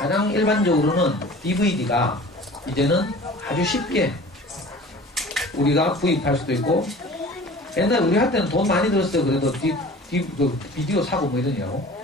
가장 일반적으로는 DVD가 이제는 아주 쉽게 우리가 구입할 수도 있고 옛날에 우리 할 때는 돈 많이 들었어요. 그래도 비디오 사고 뭐 이러냐고.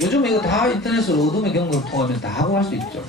요즘 이거 다 인터넷으로 어둠의 경로를 통하면 다 하고 할 수 있죠.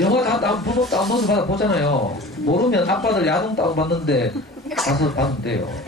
영화 다 번호 다운로드 받아 보잖아요. 모르면 아빠들 야동 다운받는데 가서 받으면 돼요.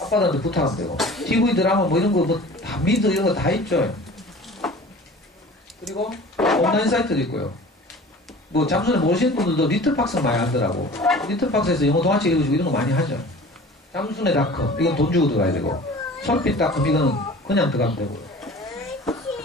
아빠들한테 부탁하면 되고. TV 드라마 뭐 이런 거 뭐 다 미드 이런 거 다 있죠. 그리고 온라인 사이트도 있고요. 뭐 잠수는 모르시는 분들도 리틀박스를 많이 하더라고. 리틀박스에서 영어 동화책 읽으시고 이런 거 많이 하죠. 잠수네닷컴 이건 돈 주고 들어가야 되고 솔핏닷컴 이거는 그냥 들어가면 되고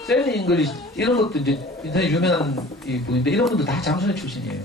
세미 잉글리시 이런 것도 이제 인터넷 유명한 이 분인데 이런 분들 다 잠수네 출신이에요.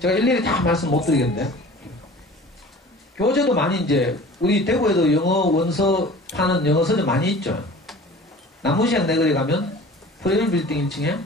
제가 일일이 다 말씀 못 드리겠는데 교재도 많이 이제 우리 대구에도 영어 원서 파는 영어 서점 많이 있죠. 남문시장 내거리 가면 프레일 빌딩 1층에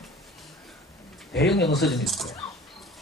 대형 영어 서점이 있어요.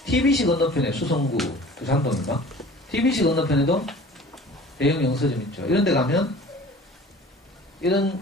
TBC 건너편에 수성구 두산동인가? TBC 건너편에도 대형 영어 서점 있죠. 이런 데 가면 이런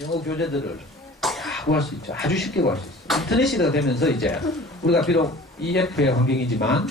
영어 교재들을 다 구할 수 있죠. 아주 쉽게 구할 수 있어요. 인터넷 시대가 되면서 이제 우리가 비록 EF의 환경이지만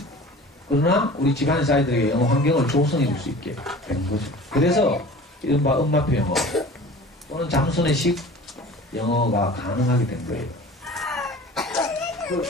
그러나 우리 집안에서 아이들에게 영어 환경을 조성해 줄 수 있게 된 거죠. 그래서 이른바 엄마표 영어 또는 잠수내식 영어가 가능하게 된 거예요.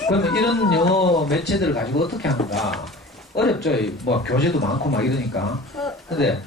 그러면 이런 영어 매체들을 가지고 어떻게 하는가? 어렵죠. 뭐 교재도 많고 막 이러니까. 근데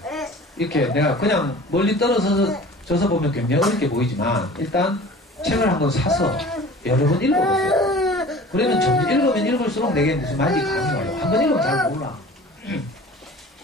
이렇게 내가 그냥 멀리 떨어져서 보면 굉장히 어렵게 보이지만 일단 책을 한번 사서 여러 번 읽어보세요. 그러면 점점 읽으면 읽을수록 내게 무슨 말인지 감이 와요. 한 번 읽으면 잘 몰라.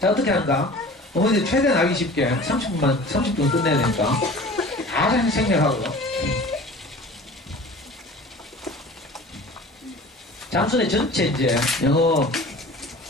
자, 어떻게 하는가? 이제 최대한 알기 쉽게 30분 끝내야 되니까 가장 생략하고요. 잠순의 전체 이제 영어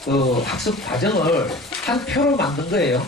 그 학습 과정을 한 표로 만든 거예요.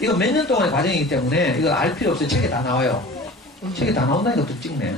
이거 몇 년 동안의 과정이기 때문에 이거 알 필요 없어요. 책에 다 나와요. 책에 다 나온다니까 또 찍네.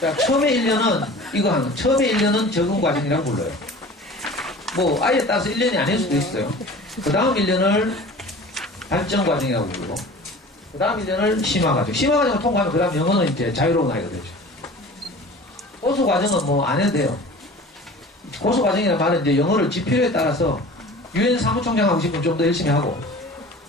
자, 처음에 1년은 적응 과정이라고 불러요. 뭐 아예 따서 1년이 아닐 수도 있어요. 그 다음 1년을 발전 과정이라고 부르고 그 다음 1년을 심화 과정. 심화 과정을 통과하면 그 다음 영어는 이제 자유로운 아이가 되죠. 고수 과정은 뭐 안 해도 돼요. 고수 과정이라는 말은 이제 영어를 지필요에 따라서 유엔 사무총장 하고 싶으면 좀 더 열심히 하고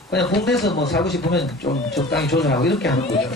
그냥 국내에서 뭐 살고 싶으면 좀 적당히 조절하고 이렇게 하는 거죠.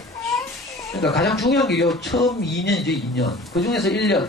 그러니까 가장 중요한 게 요 처음 2년이죠. 2년. 그 중에서 1년.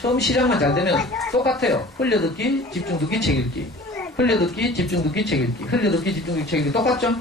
처음 시작만 잘 되면 똑같아요. 흘려듣기, 집중듣기, 책 읽기. 흘려듣기, 집중듣기, 책 읽기. 흘려듣기, 집중듣기, 책 읽기. 똑같죠?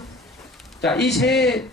자, 이 세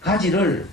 가지를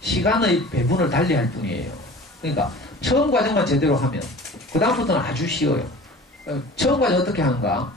시간의 배분을 달리 할 뿐이에요. 그러니까 처음 과정만 제대로 하면 그 다음부터는 아주 쉬워요. 처음 과정 어떻게 하는가?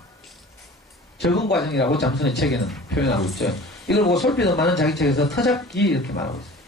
적응 과정이라고 잠순의 책에는 표현하고 있죠. 이걸 보고 솔피더 많은 자기 책에서 터잡기 이렇게 말하고 있어요.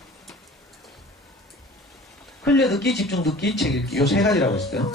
흘려듣기, 집중듣기, 책 읽기 요 세 가지라고 있어요.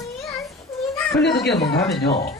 흘려듣기는 뭔가 하면요.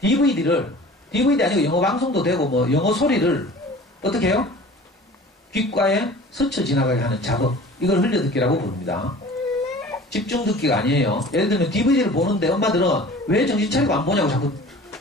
DVD 아니고 영어 방송도 되고 뭐 영어 소리를 어떻게 해요? 귓가에 스쳐 지나가게 하는 작업. 이걸 흘려듣기라고 부릅니다. 집중듣기가 아니에요. 예를 들면 DVD를 보는데 엄마들은 왜 정신 차리고 안 보냐고 자꾸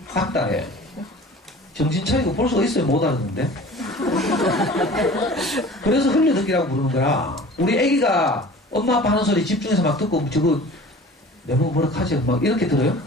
박다해. 정신 차리고 볼 수가 있어요. 못 알아듣는데. 그래서 흘려듣기라고 부르는 거라. 우리 애기가 엄마 아빠 하는 소리 집중해서 막 듣고 저거 내보고 뭐라 하지? 막 이렇게 들어요?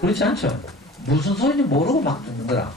그렇지 않죠? 무슨 소리인지 모르고 막 듣는 거라.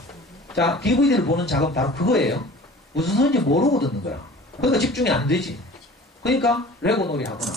자, DVD를 보는 작업은 바로 그거예요. 무슨 소리인지 모르고 듣는 거야. 그러니까 집중이 안 되지. 그러니까 레고 놀이 하거나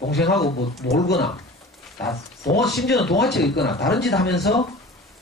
동생하고 뭐 놀거나 심지어는 동화책 읽거나 다른 짓 하면서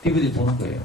DVD 보는 거예요.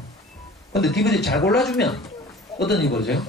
근데 DVD 잘 골라주면 어떤 일이 벌어져요?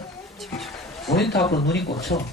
모니터 앞으로 눈이 꽂혀.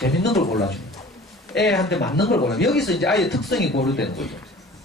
재밌는 걸 골라줍니다. 애한테 맞는 걸 골라줍니다. 여기서 이제 아이의 특성이 고려되는 거죠.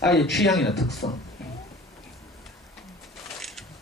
아이의 취향이나 특성.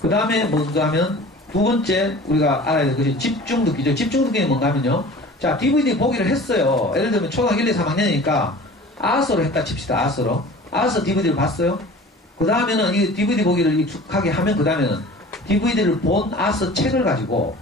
그 다음에 뭔가 하면 두 번째 우리가 알아야 될 것이 집중듣기죠. 집중듣기는 뭔가 하면요. 자, DVD 보기를 했어요. 예를 들면 초등학교 1, 2, 3학년이니까 아서로 했다 칩시다. 아서 DVD를 봤어요. 그 다음에는 이 DVD 보기를 익숙하게 하면 그 다음에는 DVD를 본 아서 책을 가지고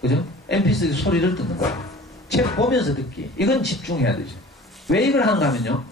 그죠? MP3 소리를 듣는 거야. 책 보면서 듣기. 이건 집중해야 되죠. 왜 이걸 하는가 하면요.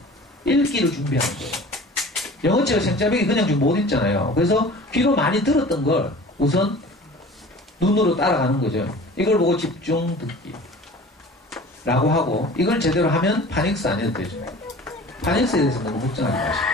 읽기를 준비하는 거예요. 영어책을 생짜배기 그냥 좀 못 읽잖아요. 그래서 귀로 많이 들었던 걸 우선 눈으로 따라가는 거죠. 이걸 보고 집중 듣기 라고 하고 이걸 제대로 하면 파닉스 안 해도 되죠. 파닉스에 대해서 너무 걱정하지 마시고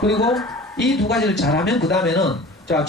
그리고 이 두 가지를 잘하면 그 다음에는 자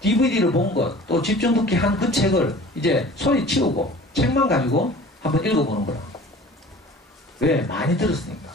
DVD를 본 것 또 집중 듣기 한 그 책을 이제 소리 치우고 책만 가지고 한번 읽어보는 거야. 왜? 많이 들었으니까.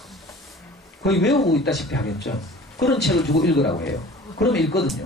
거의 외우고 있다시피 하겠죠. 그런 책을 주고 읽으라고 해요. 그러면 읽거든요.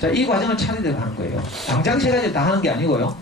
자, 이 과정을 차례대로 하는 거예요. 당장 세 가지를 다 하는 게 아니고요.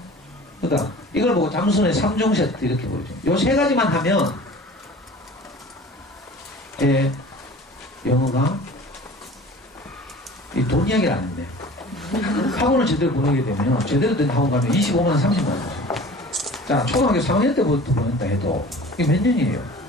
그러니까 이걸 보고 잠순의 3종 세트 이렇게 보여줘요. 요 세 가지만 하면 영어가 돈 이야기를 안 했네. 학원을 제대로 보내게 되면 제대로 된 학원 가면 25만 원, 30만 원. 자, 초등학교 3학년 때부터 보낸다 해도 이게 몇 년이에요?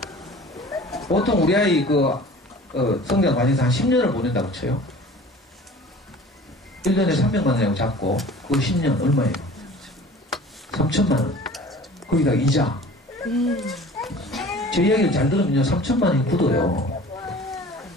보통 우리 아이 성장 과정에서 한 10년을 보낸다고 쳐요. 1년에 300만 원이라고 잡고 그 10년 얼마예요? 3천만 원. 거기다 이자. 제 이야기를 잘 들으면요 3천만 원이 굳어요.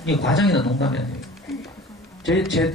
이게 과장이나 농담이 아니에요.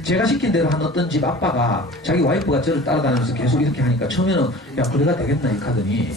제가 시킨 대로 한 어떤 집 아빠가 자기 와이프가 저를 따라다니면서 계속 이렇게 하니까 처음에는 야 그래가 되겠나 이렇게 하더니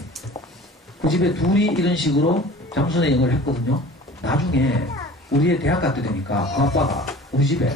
그 집에 둘이 이런 식으로 잠순의 영어를 했거든요. 나중에 우리 애 대학 갈 때 되니까 그 아빠가 우리 집에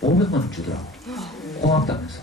500만 원 주더라고. 고맙다면서.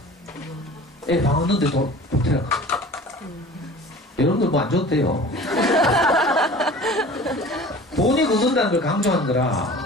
애 방 왔는데 보태라고. 여러분들 뭐 안 줘도 돼요. 돈이 걷는다는 걸 강조하는 거라.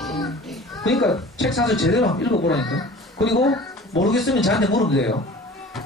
그러니까 책 사서 제대로 한번 읽어보라니까. 그리고 모르겠으면 저한테 물으면 돼요.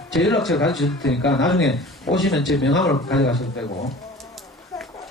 제 연락처를 가르쳐 줄 테니까 나중에 오시면 제 명함을 가져가셔도 되고.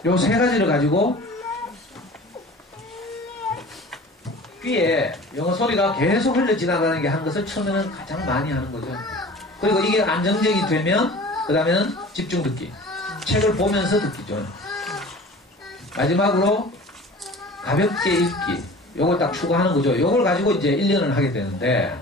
요 세 가지를 가지고 귀에 영어 소리가 계속 흘러 지나가는 게 한 것을 처음에는 가장 많이 하는 거죠. 그리고 이게 안정적이 되면 그 다음에는 집중 듣기. 책을 보면서 듣기죠. 마지막으로 가볍게 읽기. 요걸 딱 추구하는 거죠. 요걸 가지고 이제 1년을 하게 되는데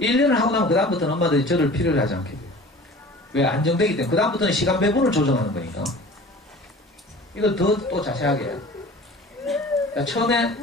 1년을 하고 나면 그 다음부터는 엄마들이 저를 필요로 하지 않게 돼요. 왜? 안정되기 때문에. 그 다음부터는 시간 배분을 조정하는 거니까. 이걸 또 자세하게 해요. 자, 처음에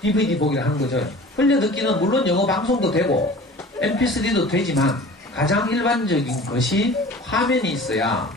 DVD 보기를 하는 거죠. 흘려듣기는 물론 영어 방송도 되고 mp3도 되지만 가장 일반적인 것이 화면이 있어야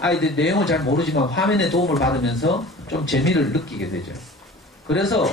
아이들 내용을 잘 모르지만 화면의 도움을 받으면서 좀 재미를 느끼게 되죠. 그래서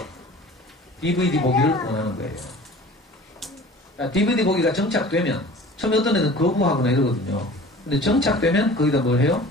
DVD 보기를 원하는 거예요. 자, DVD 보기가 정착되면 처음에 어떤 애는 거부하거나 이러거든요. 근데 정착되면 거기다 뭘 해요?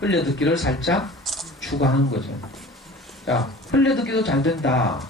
흘려듣기를 살짝 추가하는 거죠. 자, 흘려듣기도 잘 된다.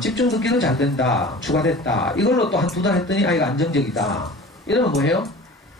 집중 듣기도 잘 된다. 추가됐다. 이걸로 또 한 2달 했더니 아이가 안정적이다. 이러면 뭐해요?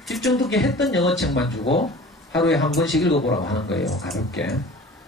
집중 듣기 했던 영어책만 주고 하루에 한 권씩 읽어보라고 하는 거예요. 가볍게.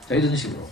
자, 이런 식으로.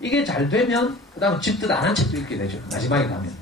이게 잘 되면 그 다음에 집뜻 안 한 책도 읽게 되죠. 마지막에 가면.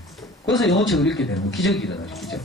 그래서 영어책을 읽게 되는 거. 기적이 일어나죠. 기적.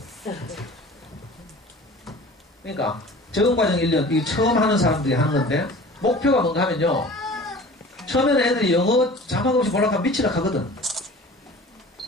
그러니까 적응과정 1년 이게 처음 하는 사람들이 하는 건데 목표가 뭔가 하면요. 처음에는 애들이 영어 자막 없이 보려고 하면 미치라 하거든.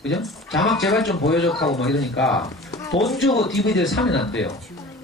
그죠? 자막 제발 좀 보여줘 하고 막 이러니까 돈 주고 DVD를 사면 안 돼요.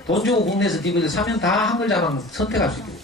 돈 주고 국내에서 DVD를 사면 다 한글 자막 선택할 수 있게 돼요.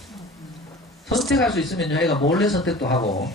선택할 수 있으면 애가 몰래 선택도 하고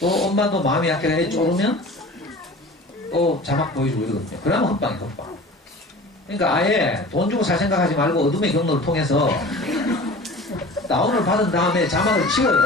또 엄마도 마음이 약해가 애 쪼르면 또 자막 보여주고 이러거든요. 그러면 헛방이에요. 헛방. 그러니까 아예 돈 주고 살 생각하지 말고 어둠의 경로를 통해서 다운을 받은 다음에 자막을 치워요.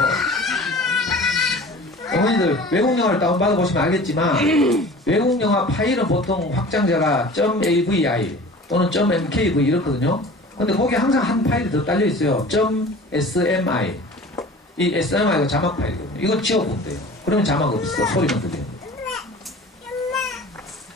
어머니들 외국 영화를 다운받아 보시면 알겠지만 외국 영화 파일은 보통 확장자가 .avi 또는 .mkv 이렇거든요. 근데 거기에 항상 한 파일이 더 딸려 있어요. .smi. 이 SMI가 자막 파일이거든요. 이걸 지워보면 돼요. 그러면 자막 없어. 소리만 들려요.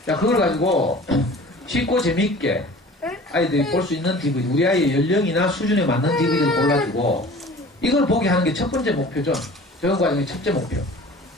자, 그걸 가지고 쉽고 재미있게 아이들이 볼 수 있는 DVD, 우리 아이의 연령이나 수준에 맞는 DVD를 골라주고 이걸 보게 하는 게 첫 번째 목표죠. 적응과정의 첫째 목표.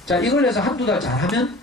자, 이걸 해서 한두 달 잘하면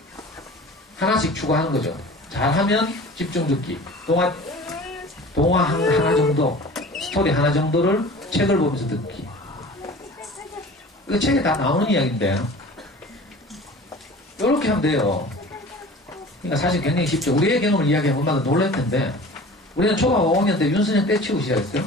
하나씩 추가하는 거죠. 잘하면 집중 듣기. 동화 하나 정도, 스토리 하나 정도를 책을 보면서 듣기. 이거 책에 다 나오는 이야기인데 이렇게 하면 돼요. 그러니까 사실 굉장히 쉽죠. 우리의 경험을 이야기하면 엄마가 놀랄 텐데 우리는 초등학 5학년 때 윤선영 떼치고 시작했어요.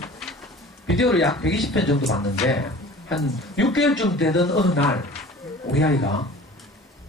비디오를 약 120편 정도 봤는데 한 6개월쯤 되던 어느 날 우리 아이가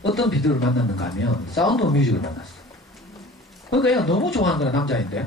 어떤 비디오를 만났는가 하면 사운드 오브 뮤직을 만났어. 그러니까 얘가 너무 좋아하는 거야. 남자인데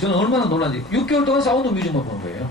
저는 얼마나 놀랐는지 6개월 동안 사운드 오브 뮤직만 보는 거예요.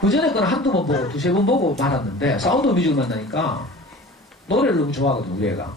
그 전에 거는 한두 번 보고 두세 번 보고 말았는데 사운드 오브 뮤직을 만나니까 노래를 너무 좋아하거든. 우리 애가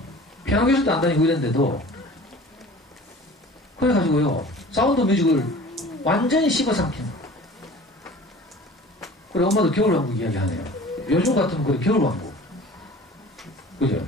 피아노 교실도 안 다니고 이랬는데도 그래가지고요 사운드 오브 뮤직을 완전히 씹어삼킨. 그래 엄마도 겨울왕국 이야기하네요. 요즘 같으면 그래 겨울왕국. 그죠?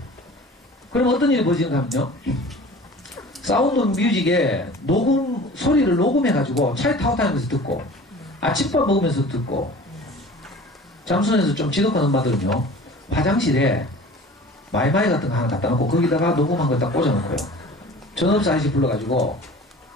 그럼 어떤 일이 벌어지는가 하면요. 사운드 뮤직에 소리를 녹음해가지고 차에 타고 다니면서 듣고, 아침밥 먹으면서 듣고, 잠수원에서 좀 지독한 엄마들은요, 화장실에 마이마이 같은 거 하나 갖다 놓고, 거기다가 녹음한 걸 딱 꽂아놓고요. 전업사 아저씨 불러가지고,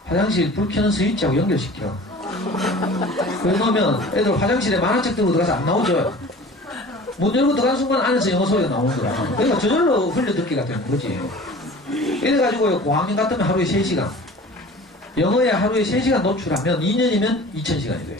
화장실 불 켜는 스위치하고 연결시켜. 그래 놓으면 애들 화장실에 만화책 들고 들어가서 안 나오죠. 문 열고 들어간 순간 안에서 영어 소리가 나오는 거야. 그러니까 저절로 흘려듣기가 되는 거지. 이래가지고요, 고학년 같으면 하루에 3시간. 영어에 하루에 3시간 노출하면 2년이면 2000시간이 돼요.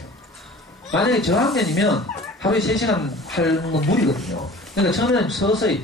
만약에 저학년이면 하루에 3시간 하는 건 무리거든요. 그러니까 처음에는 서서히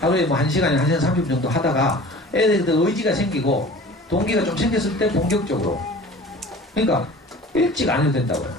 하루에 뭐 1시간에 1시간 30분 정도 하다가 애들 의지가 생기고 동기가 좀 생겼을 때 본격적으로. 그러니까 일찍 안 해도 된다고요.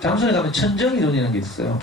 잠수원에 가면 천정이론이라는 게 있어요.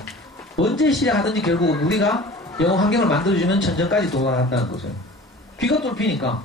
언제 시작하든지 결국은 우리가 영어 환경을 만들어주면 천정까지 도달한다는 거죠. 귀가 뚫히니까.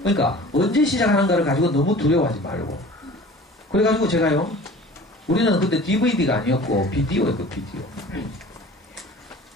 그러니까 언제 시작하는가를 가지고 너무 두려워하지 말고. 그래가지고 제가요, 우리는 그때 DVD가 아니었고 비디오였고 비디오.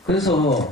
그래서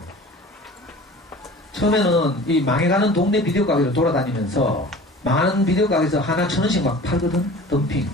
처음에는 이 망해가는 동네 비디오 가게를 돌아다니면서 많은 비디오 가게에서 하나 1,000원씩 막 팔거든. 덤핑.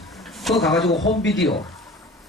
그거 가가지고 홈 비디오,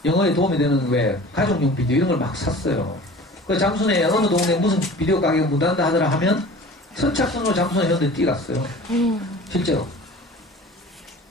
영어에 도움이 되는 왜 가족용 비디오 이런 걸 막 샀어요. 그 장순에 어느 동네 무슨 비디오 가게가 문 닫는다 하더라 하면 선착순으로 장순에 현대 뛰어갔어요. 실제로.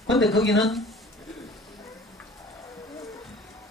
근데 거기는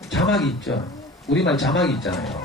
자막이 있죠. 우리말 자막이 있잖아요.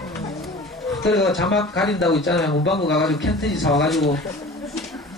그래서 자막 가린다고 있잖아요. 문방구 가가지고 캔트지 사와가지고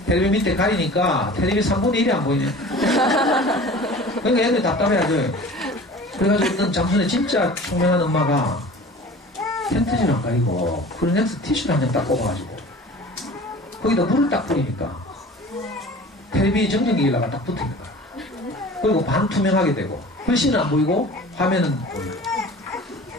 텔레비 밑에 가리니까 텔레비 3분의 1이 안 보이네. 그러니까 애들이 답답해하죠. 그래가지고 어떤 장순에 진짜 총명한 엄마가 캔트지를 안 가리고 프리넥스 티슈를 한 장 딱 꼽아가지고 거기다 물을 딱 뿌리니까 텔레비 정전기기라가 딱 붙으니까 그리고 반투명하게 되고 글씨는 안 보이고 화면은 보이고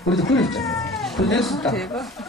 우리도 그랬잖아요. 프리넥스 딱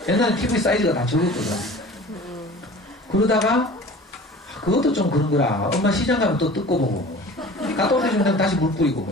옛날에 TV 사이즈가 다 적었거든. 그러다가 그것도 좀 그런 거라 엄마 시장 가면 또 뜯고 보고 갔다 오면 되면 다시 물 뿌리고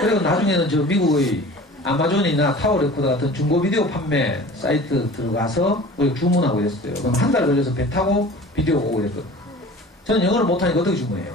그리고 나중에는 저 미국의 아마존이나 타워레코더 같은 중고 비디오 판매 사이트 들어가서 우리가 주문하고 이랬어요. 그럼 한 달 걸려서 배 타고 비디오 오고 이랬거든. 저는 영어를 못하니까 어떻게 주문해요?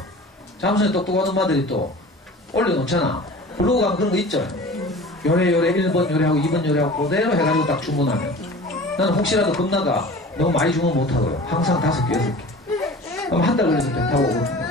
잠수에 똑똑한 엄마들이 또 올려놓잖아. 블로그 가면 그런 거 있죠. 요래 1번 요래하고 2번 요래하고 그대로 해가지고 딱 주문하면 나는 혹시라도 겁나가 너무 많이 주문 못하고요. 항상 5개 6개 그럼 한 달 걸려서 배 타고 오거든요.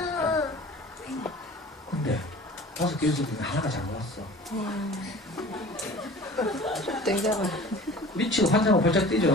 근데 5개 6개 하나가 잘 나왔어. 땡잡아. 미치고 환장하고 벌짝 뛰죠.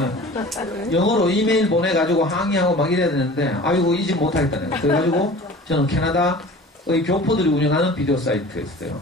영어로 이메일 보내가지고 항의하고 막 이래야 되는데 아이고 이 집 못하겠다 내가. 그래가지고 저는 캐나다의 교포들이 운영하는 비디오 사이트가 있어요.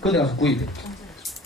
거기 가서 구입했죠.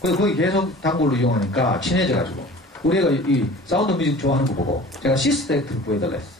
그래서 거기 계속 단골로 이용하니까 친해져가지고 우리 애가 이 사운드 뮤직 좋아하는 거 보고 제가 시스터 액트를 구해달라 했어요.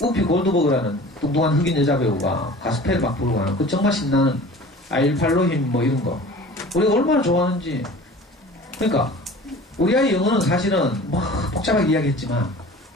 우피 골드버그라는 뚱뚱한 흑인 여자 배우가 가스펠 막 부르고 하는 그 정말 신나는 아일팔로힘 뭐 이런 거 우리가 얼마나 좋아하는지. 그러니까 우리 아이 영어는 사실은 뭐 복잡하게 이야기했지만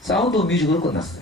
사운드 뮤직으로 끝났어요.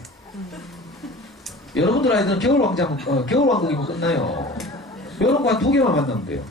여러분들 아이들은 겨울왕국이면 끝나요. 이런 거 한 2개만 만나면 돼요.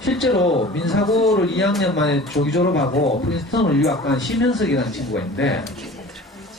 실제로 민사고를 2학년 만에 조기 졸업하고 프린스턴을 유학 간 심현석이라는 친구가 있는데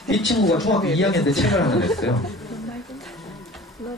이 친구가 중학교 2학년 때 책을 하나 냈어요.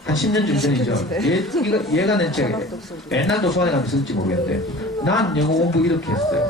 한 10년쯤 전이죠. 얘가 낸 책, 옛날 도서관에 가면 쓸지 모르겠는데 난 영어 공부 이렇게 했어요.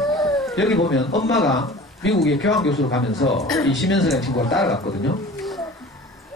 여기 보면 엄마가 미국에 교환교수로 가면서 이 심현석이라는 친구가 따라갔거든요.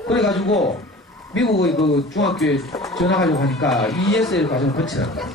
그래가지고 미국의 그 중학교에 전학하려고 하니까 ESL 과정을 거치라는 거예요.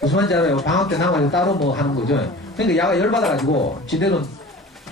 무슨 말인지 알아요? 방학 때 나가서 따로 뭐 하는 거죠. 그러니까 얘가 열받아가지고 지대로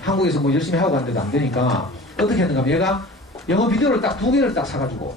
한국에서 뭐 열심히 하고 갔는데도 안 되니까 어떻게 했는가 하면 얘가 영어 비디오를 딱 2개를 딱 사가지고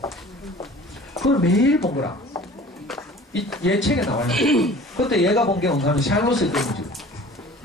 그걸 매일 본 거라. 얘 책에 나와요. 그때 얘가 본 게 뭔가 하면 샬롯의 거무줄.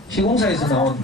시공사에서 나온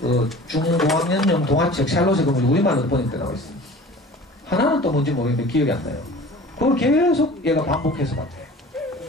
그 중고학년용 동화책 샬롯의 거무줄 우리말로 번역 때 나와 있어요. 하나는 또 뭔지 모르겠는데 기억이 안 나요. 그걸 계속 얘가 반복해서 봤대요.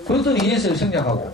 그랬더니 ESL 생략하고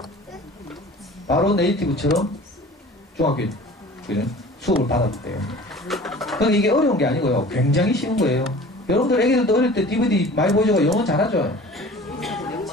바로 네이티브처럼 중학교 수업을 받았대요. 그러니까 이게 어려운 게 아니고요. 굉장히 쉬운 거예요. 여러분들 애기들도 어릴 때 DVD 많이 보여줘가 영어 잘하죠?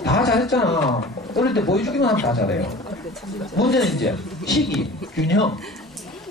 다 잘했잖아. 어릴 때 보여주기만 하면 다 잘해요. 문제는 이제 시기, 균형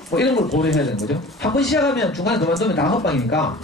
뭐 이런 걸 고려해야 되는 거죠. 한 번 시작하면 중간에 그만두면 다 헛방이니까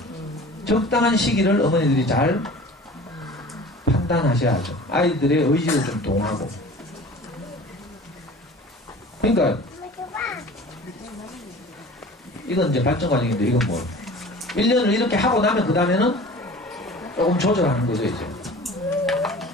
적당한 시기를 어머니들이 잘 판단하셔야죠. 아이들의 의지를 좀 동하고. 그러니까 이건 이제 발전 과정인데 이건 뭐 1년을 이렇게 하고 나면 그 다음에는 조금 조절하는 거죠 이제.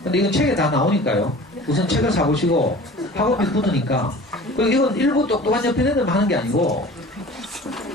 근데 이건 책에 다 나오니까요. 우선 책을 사보시고 학원비 굳으니까. 그리고 이건 일부 똑똑한 옆에 애들만 하는 게 아니고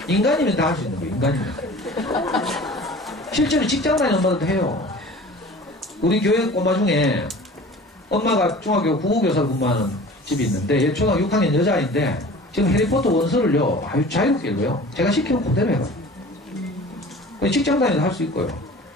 인간이면 다 할 수 있는 거예요. 인간이면. 실제로 직장 다니는 엄마들도 해요. 우리 교회 꼬마 중에 엄마가 중학교 국어교사로 근무하는 집이 있는데 얘 초등학교 6학년 여자인데 지금 해리포터 원서를요 아주 자유롭게 읽어요. 제가 시키면 그대로 해요. 직장 다니도 할 수 있고요.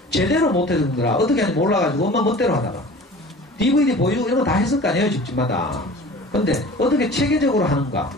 제대로 못해서 그러라 어떻게 하는지 몰라가지고 엄마 멋대로 하다가 DVD 보여주고 이런 거 다 했을 거 아니에요 집집마다. 근데 어떻게 체계적으로 하는가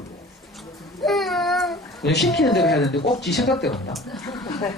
그냥 시키는 대로 해야 되는데 꼭 지 생각대로 한다.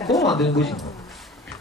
그러면 안 되는 거지.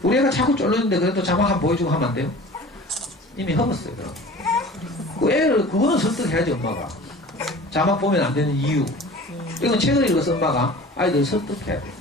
우리 애가 자꾸 쫄렸는데 그래도 자막 한번 보여주고 하면 안 돼요? 이미 허었어요. 그럼. 그 애를 그거는 설득해야지 엄마가. 자막 보면 안 되는 이유. 이건 책을 읽어서 엄마가 아이들을 설득해야 돼요.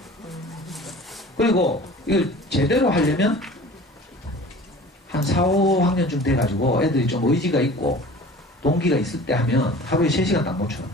그리고 이걸 제대로 하려면 한 4, 5학년쯤 돼가지고 애들이 좀 의지가 있고 동기가 있을 때 하면 하루에 3시간 딱 놓쳐요.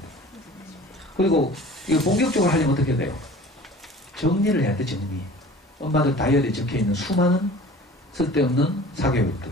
그리고 이거 본격적으로 하려면 어떻게 돼요? 정리를 해야 돼, 정리. 엄마들 다이어리에 적혀있는 수많은 쓸데없는 사교육들.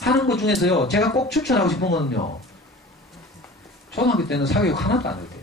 하는 것 중에서요, 제가 꼭 추천하고 싶은 거는요, 초등학교 때는 사교육 하나도 안 해도 돼요.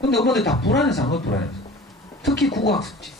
근데 엄마들이 다 불안해서 안 해요, 불안해서. 특히 국어학습지.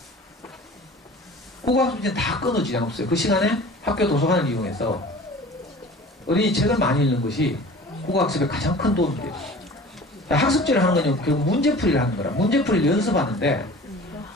국어학습지는 다 끊어 지장 없어요. 그 시간에 학교 도서관을 이용해서 어린이 책을 많이 읽는 것이 국어학습에 가장 큰 도움이 돼요. 학습지를 하는 건요, 그 문제풀이를 하는 거라. 문제풀이를 연습하는데,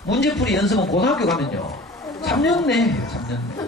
문제풀이 연습은 고등학교 가면요, 3년 내에 해요, 3년 내.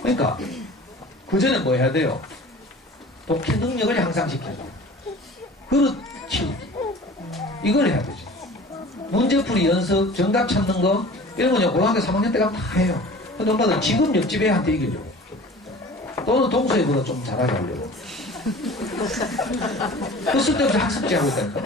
그러니까, 그 전에 뭐 해야 돼요? 독해 능력을 향상시켜줘. 그릇 키우기. 이걸 해야 되죠. 문제풀이 연습, 정답 찾는 거, 이런 건요, 고등학교 3학년 때 가면 다 해요. 근데 엄마들 지금 옆집 애한테 이기려고. 또는 동서애보다 좀 잘하게 하려고. 그 쓸데없이 학습지 하고 있다니까.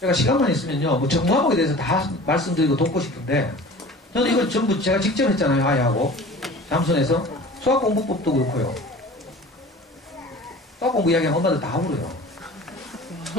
제가 시간만 있으면요, 뭐 정과목에 대해서 다 말씀드리고 돕고 싶은데, 저는 이걸 전부 제가 직접 했잖아요, 아이하고. 잠순에서. 수학공부법도 그렇고요. 수학공부 이야기하면 엄마들 다 울어요.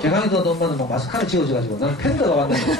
제 강의 듣던 엄마들 막 마스카라 지워져가지고, 나는 팬더가 왔는데.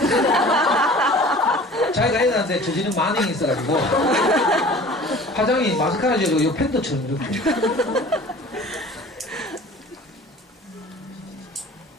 자기가 애들한테 저지른 만행이 있어가지고, 화장이 마스카라 지워지고, 이 팬더처럼 이렇게.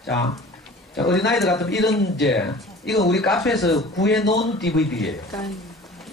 자, 어린아이들 같으면 이런 이건 우리 카페에서 구해놓은 DVD예요.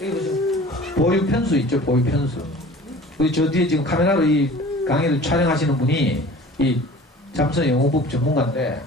이거 보시면 보유 편수 있죠, 보유 편수. 우리 저 뒤에 지금 카메라로 이 강의를 촬영하시는 분이 이 잠수의 영어법 전문가인데,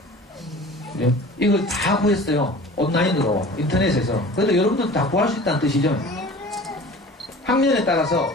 이걸 다 구했어요. 온라인으로, 인터넷에서. 그래서 여러분들도 다 구할 수 있다는 뜻이죠. 학년에 따라서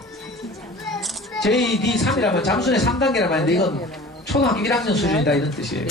JD3이라면 잠수의 3단계라면 하는데 이건 초등학교 1학년 수준이다 이런 뜻이에요.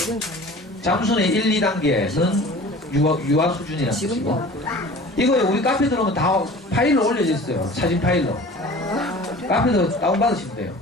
잠수의 1, 2단계는 유아 수준이라는 뜻이고, 이거에 우리 카페 들어오면 다 파일로 올려져 있어요. 사진 파일로. 카페에서 다운받으시면 돼요.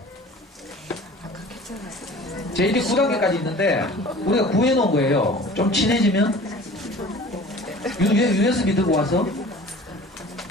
JD 9단계까지 있는데 우리가 구해놓은 거예요. 좀 친해지면 USB 들고 와서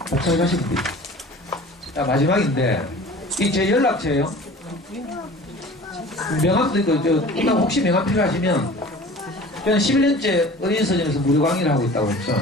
복사해 가시면 돼요. 자, 마지막인데 이 제 연락처예요. 명함도 있고, 끝나고 혹시 명함 필요하시면 저는 11년째 어린이서점에서 무료 강의를 하고 있다고 했죠.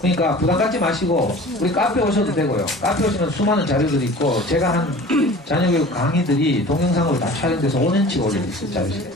그러니까 부담 갖지 마시고 우리 카페 오셔도 되고요. 카페 오시면 수많은 자료들이 있고, 제가 한 자녀교육 강의들이 동영상으로 다 촬영돼서 5년치가 올려져 있어요. 자료실에.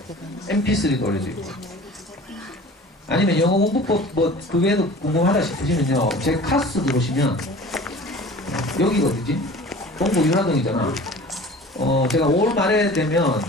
MP3도 올려져 있고. 아니면 영어 공부법 그 외에도 궁금하다 싶으시면요, 제 카스 들어오시면 여기가 어디지? 동부 윤화동이잖아. 제가 5월 말에 되면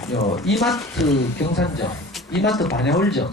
이마트 경산점, 이마트 반야월점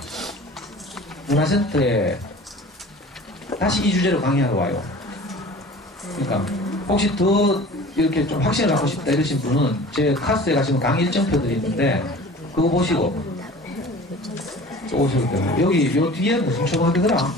문화센터에 다시 이 주제로 강의하러 와요. 그러니까 혹시 더 이렇게 좀 확신을 갖고 싶다 이러신 분은 제 카스에 가시면 강의 일정표들이 있는데 그거 보시고 오셔도 돼요. 여기 요 뒤에 무슨 초등학교더라?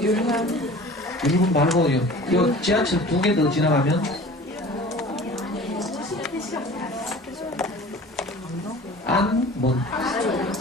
율분 말고 요 지하철 2개 더 지나가면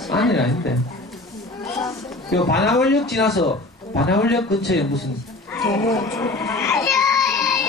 안이 아닌데. 요 반야월역 지나서 반야월역 근처에 무슨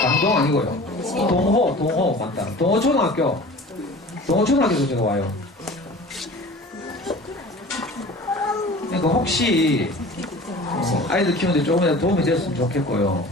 강동 아니고요. 동호 맞다. 동호초등학교도 제가 와요. 그러니까 혹시 아이들 키우는데 조금이라도 도움이 되었으면 좋겠고요.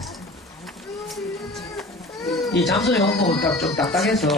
이 잠수의 용법은 좀 딱딱해서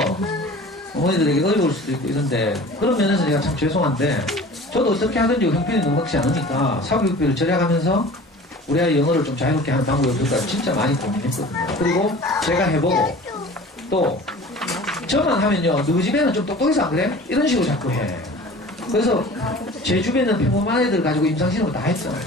어머니들에게 어려울 수도 있고 이런데, 그런 면에서 제가 참 죄송한데, 저도 어떻게 하든지 형편이 넉넉지 않으니까 사교육비를 절약하면서 우리 아이 영어를 좀 자유롭게 하는 방법이 없을까 진짜 많이 고민했거든요. 그리고 제가 해보고 또 저만 하면요, 너희 집에는 좀 똑똑해서 안 그래? 이런 식으로 자꾸 해. 그래서 제 주변에 있는 평범한 애들 가지고 임상실험을 다 했잖아요.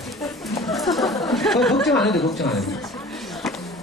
걱정 안 해도 돼, 걱정 안 해도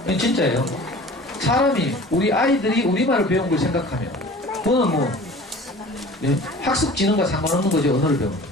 돼. 진짜예요. 사람이, 우리 아이들이 우리말을 배운 걸 생각하면 그거는 학습 지능과 상관없는 거죠. 언어를 배우는 거.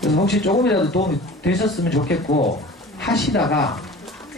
그래서 혹시 조금이라도 도움이 되셨으면 좋겠고, 하시다가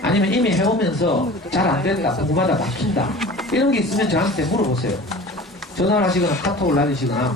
아니면 이미 해오면서 잘 안 됐다, 궁금하다, 막힌다 이런 게 있으면 저한테 물어보세요. 전화를 하시거나 카톡을 날리시거나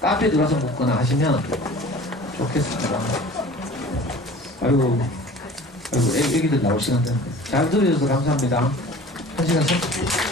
카페에 들어가서 묻거나 하시면 좋겠습니다. 아이고, 애기들 나올 시간 됐는데. 잘 들어주셔서 감사합니다. 1시간 30분.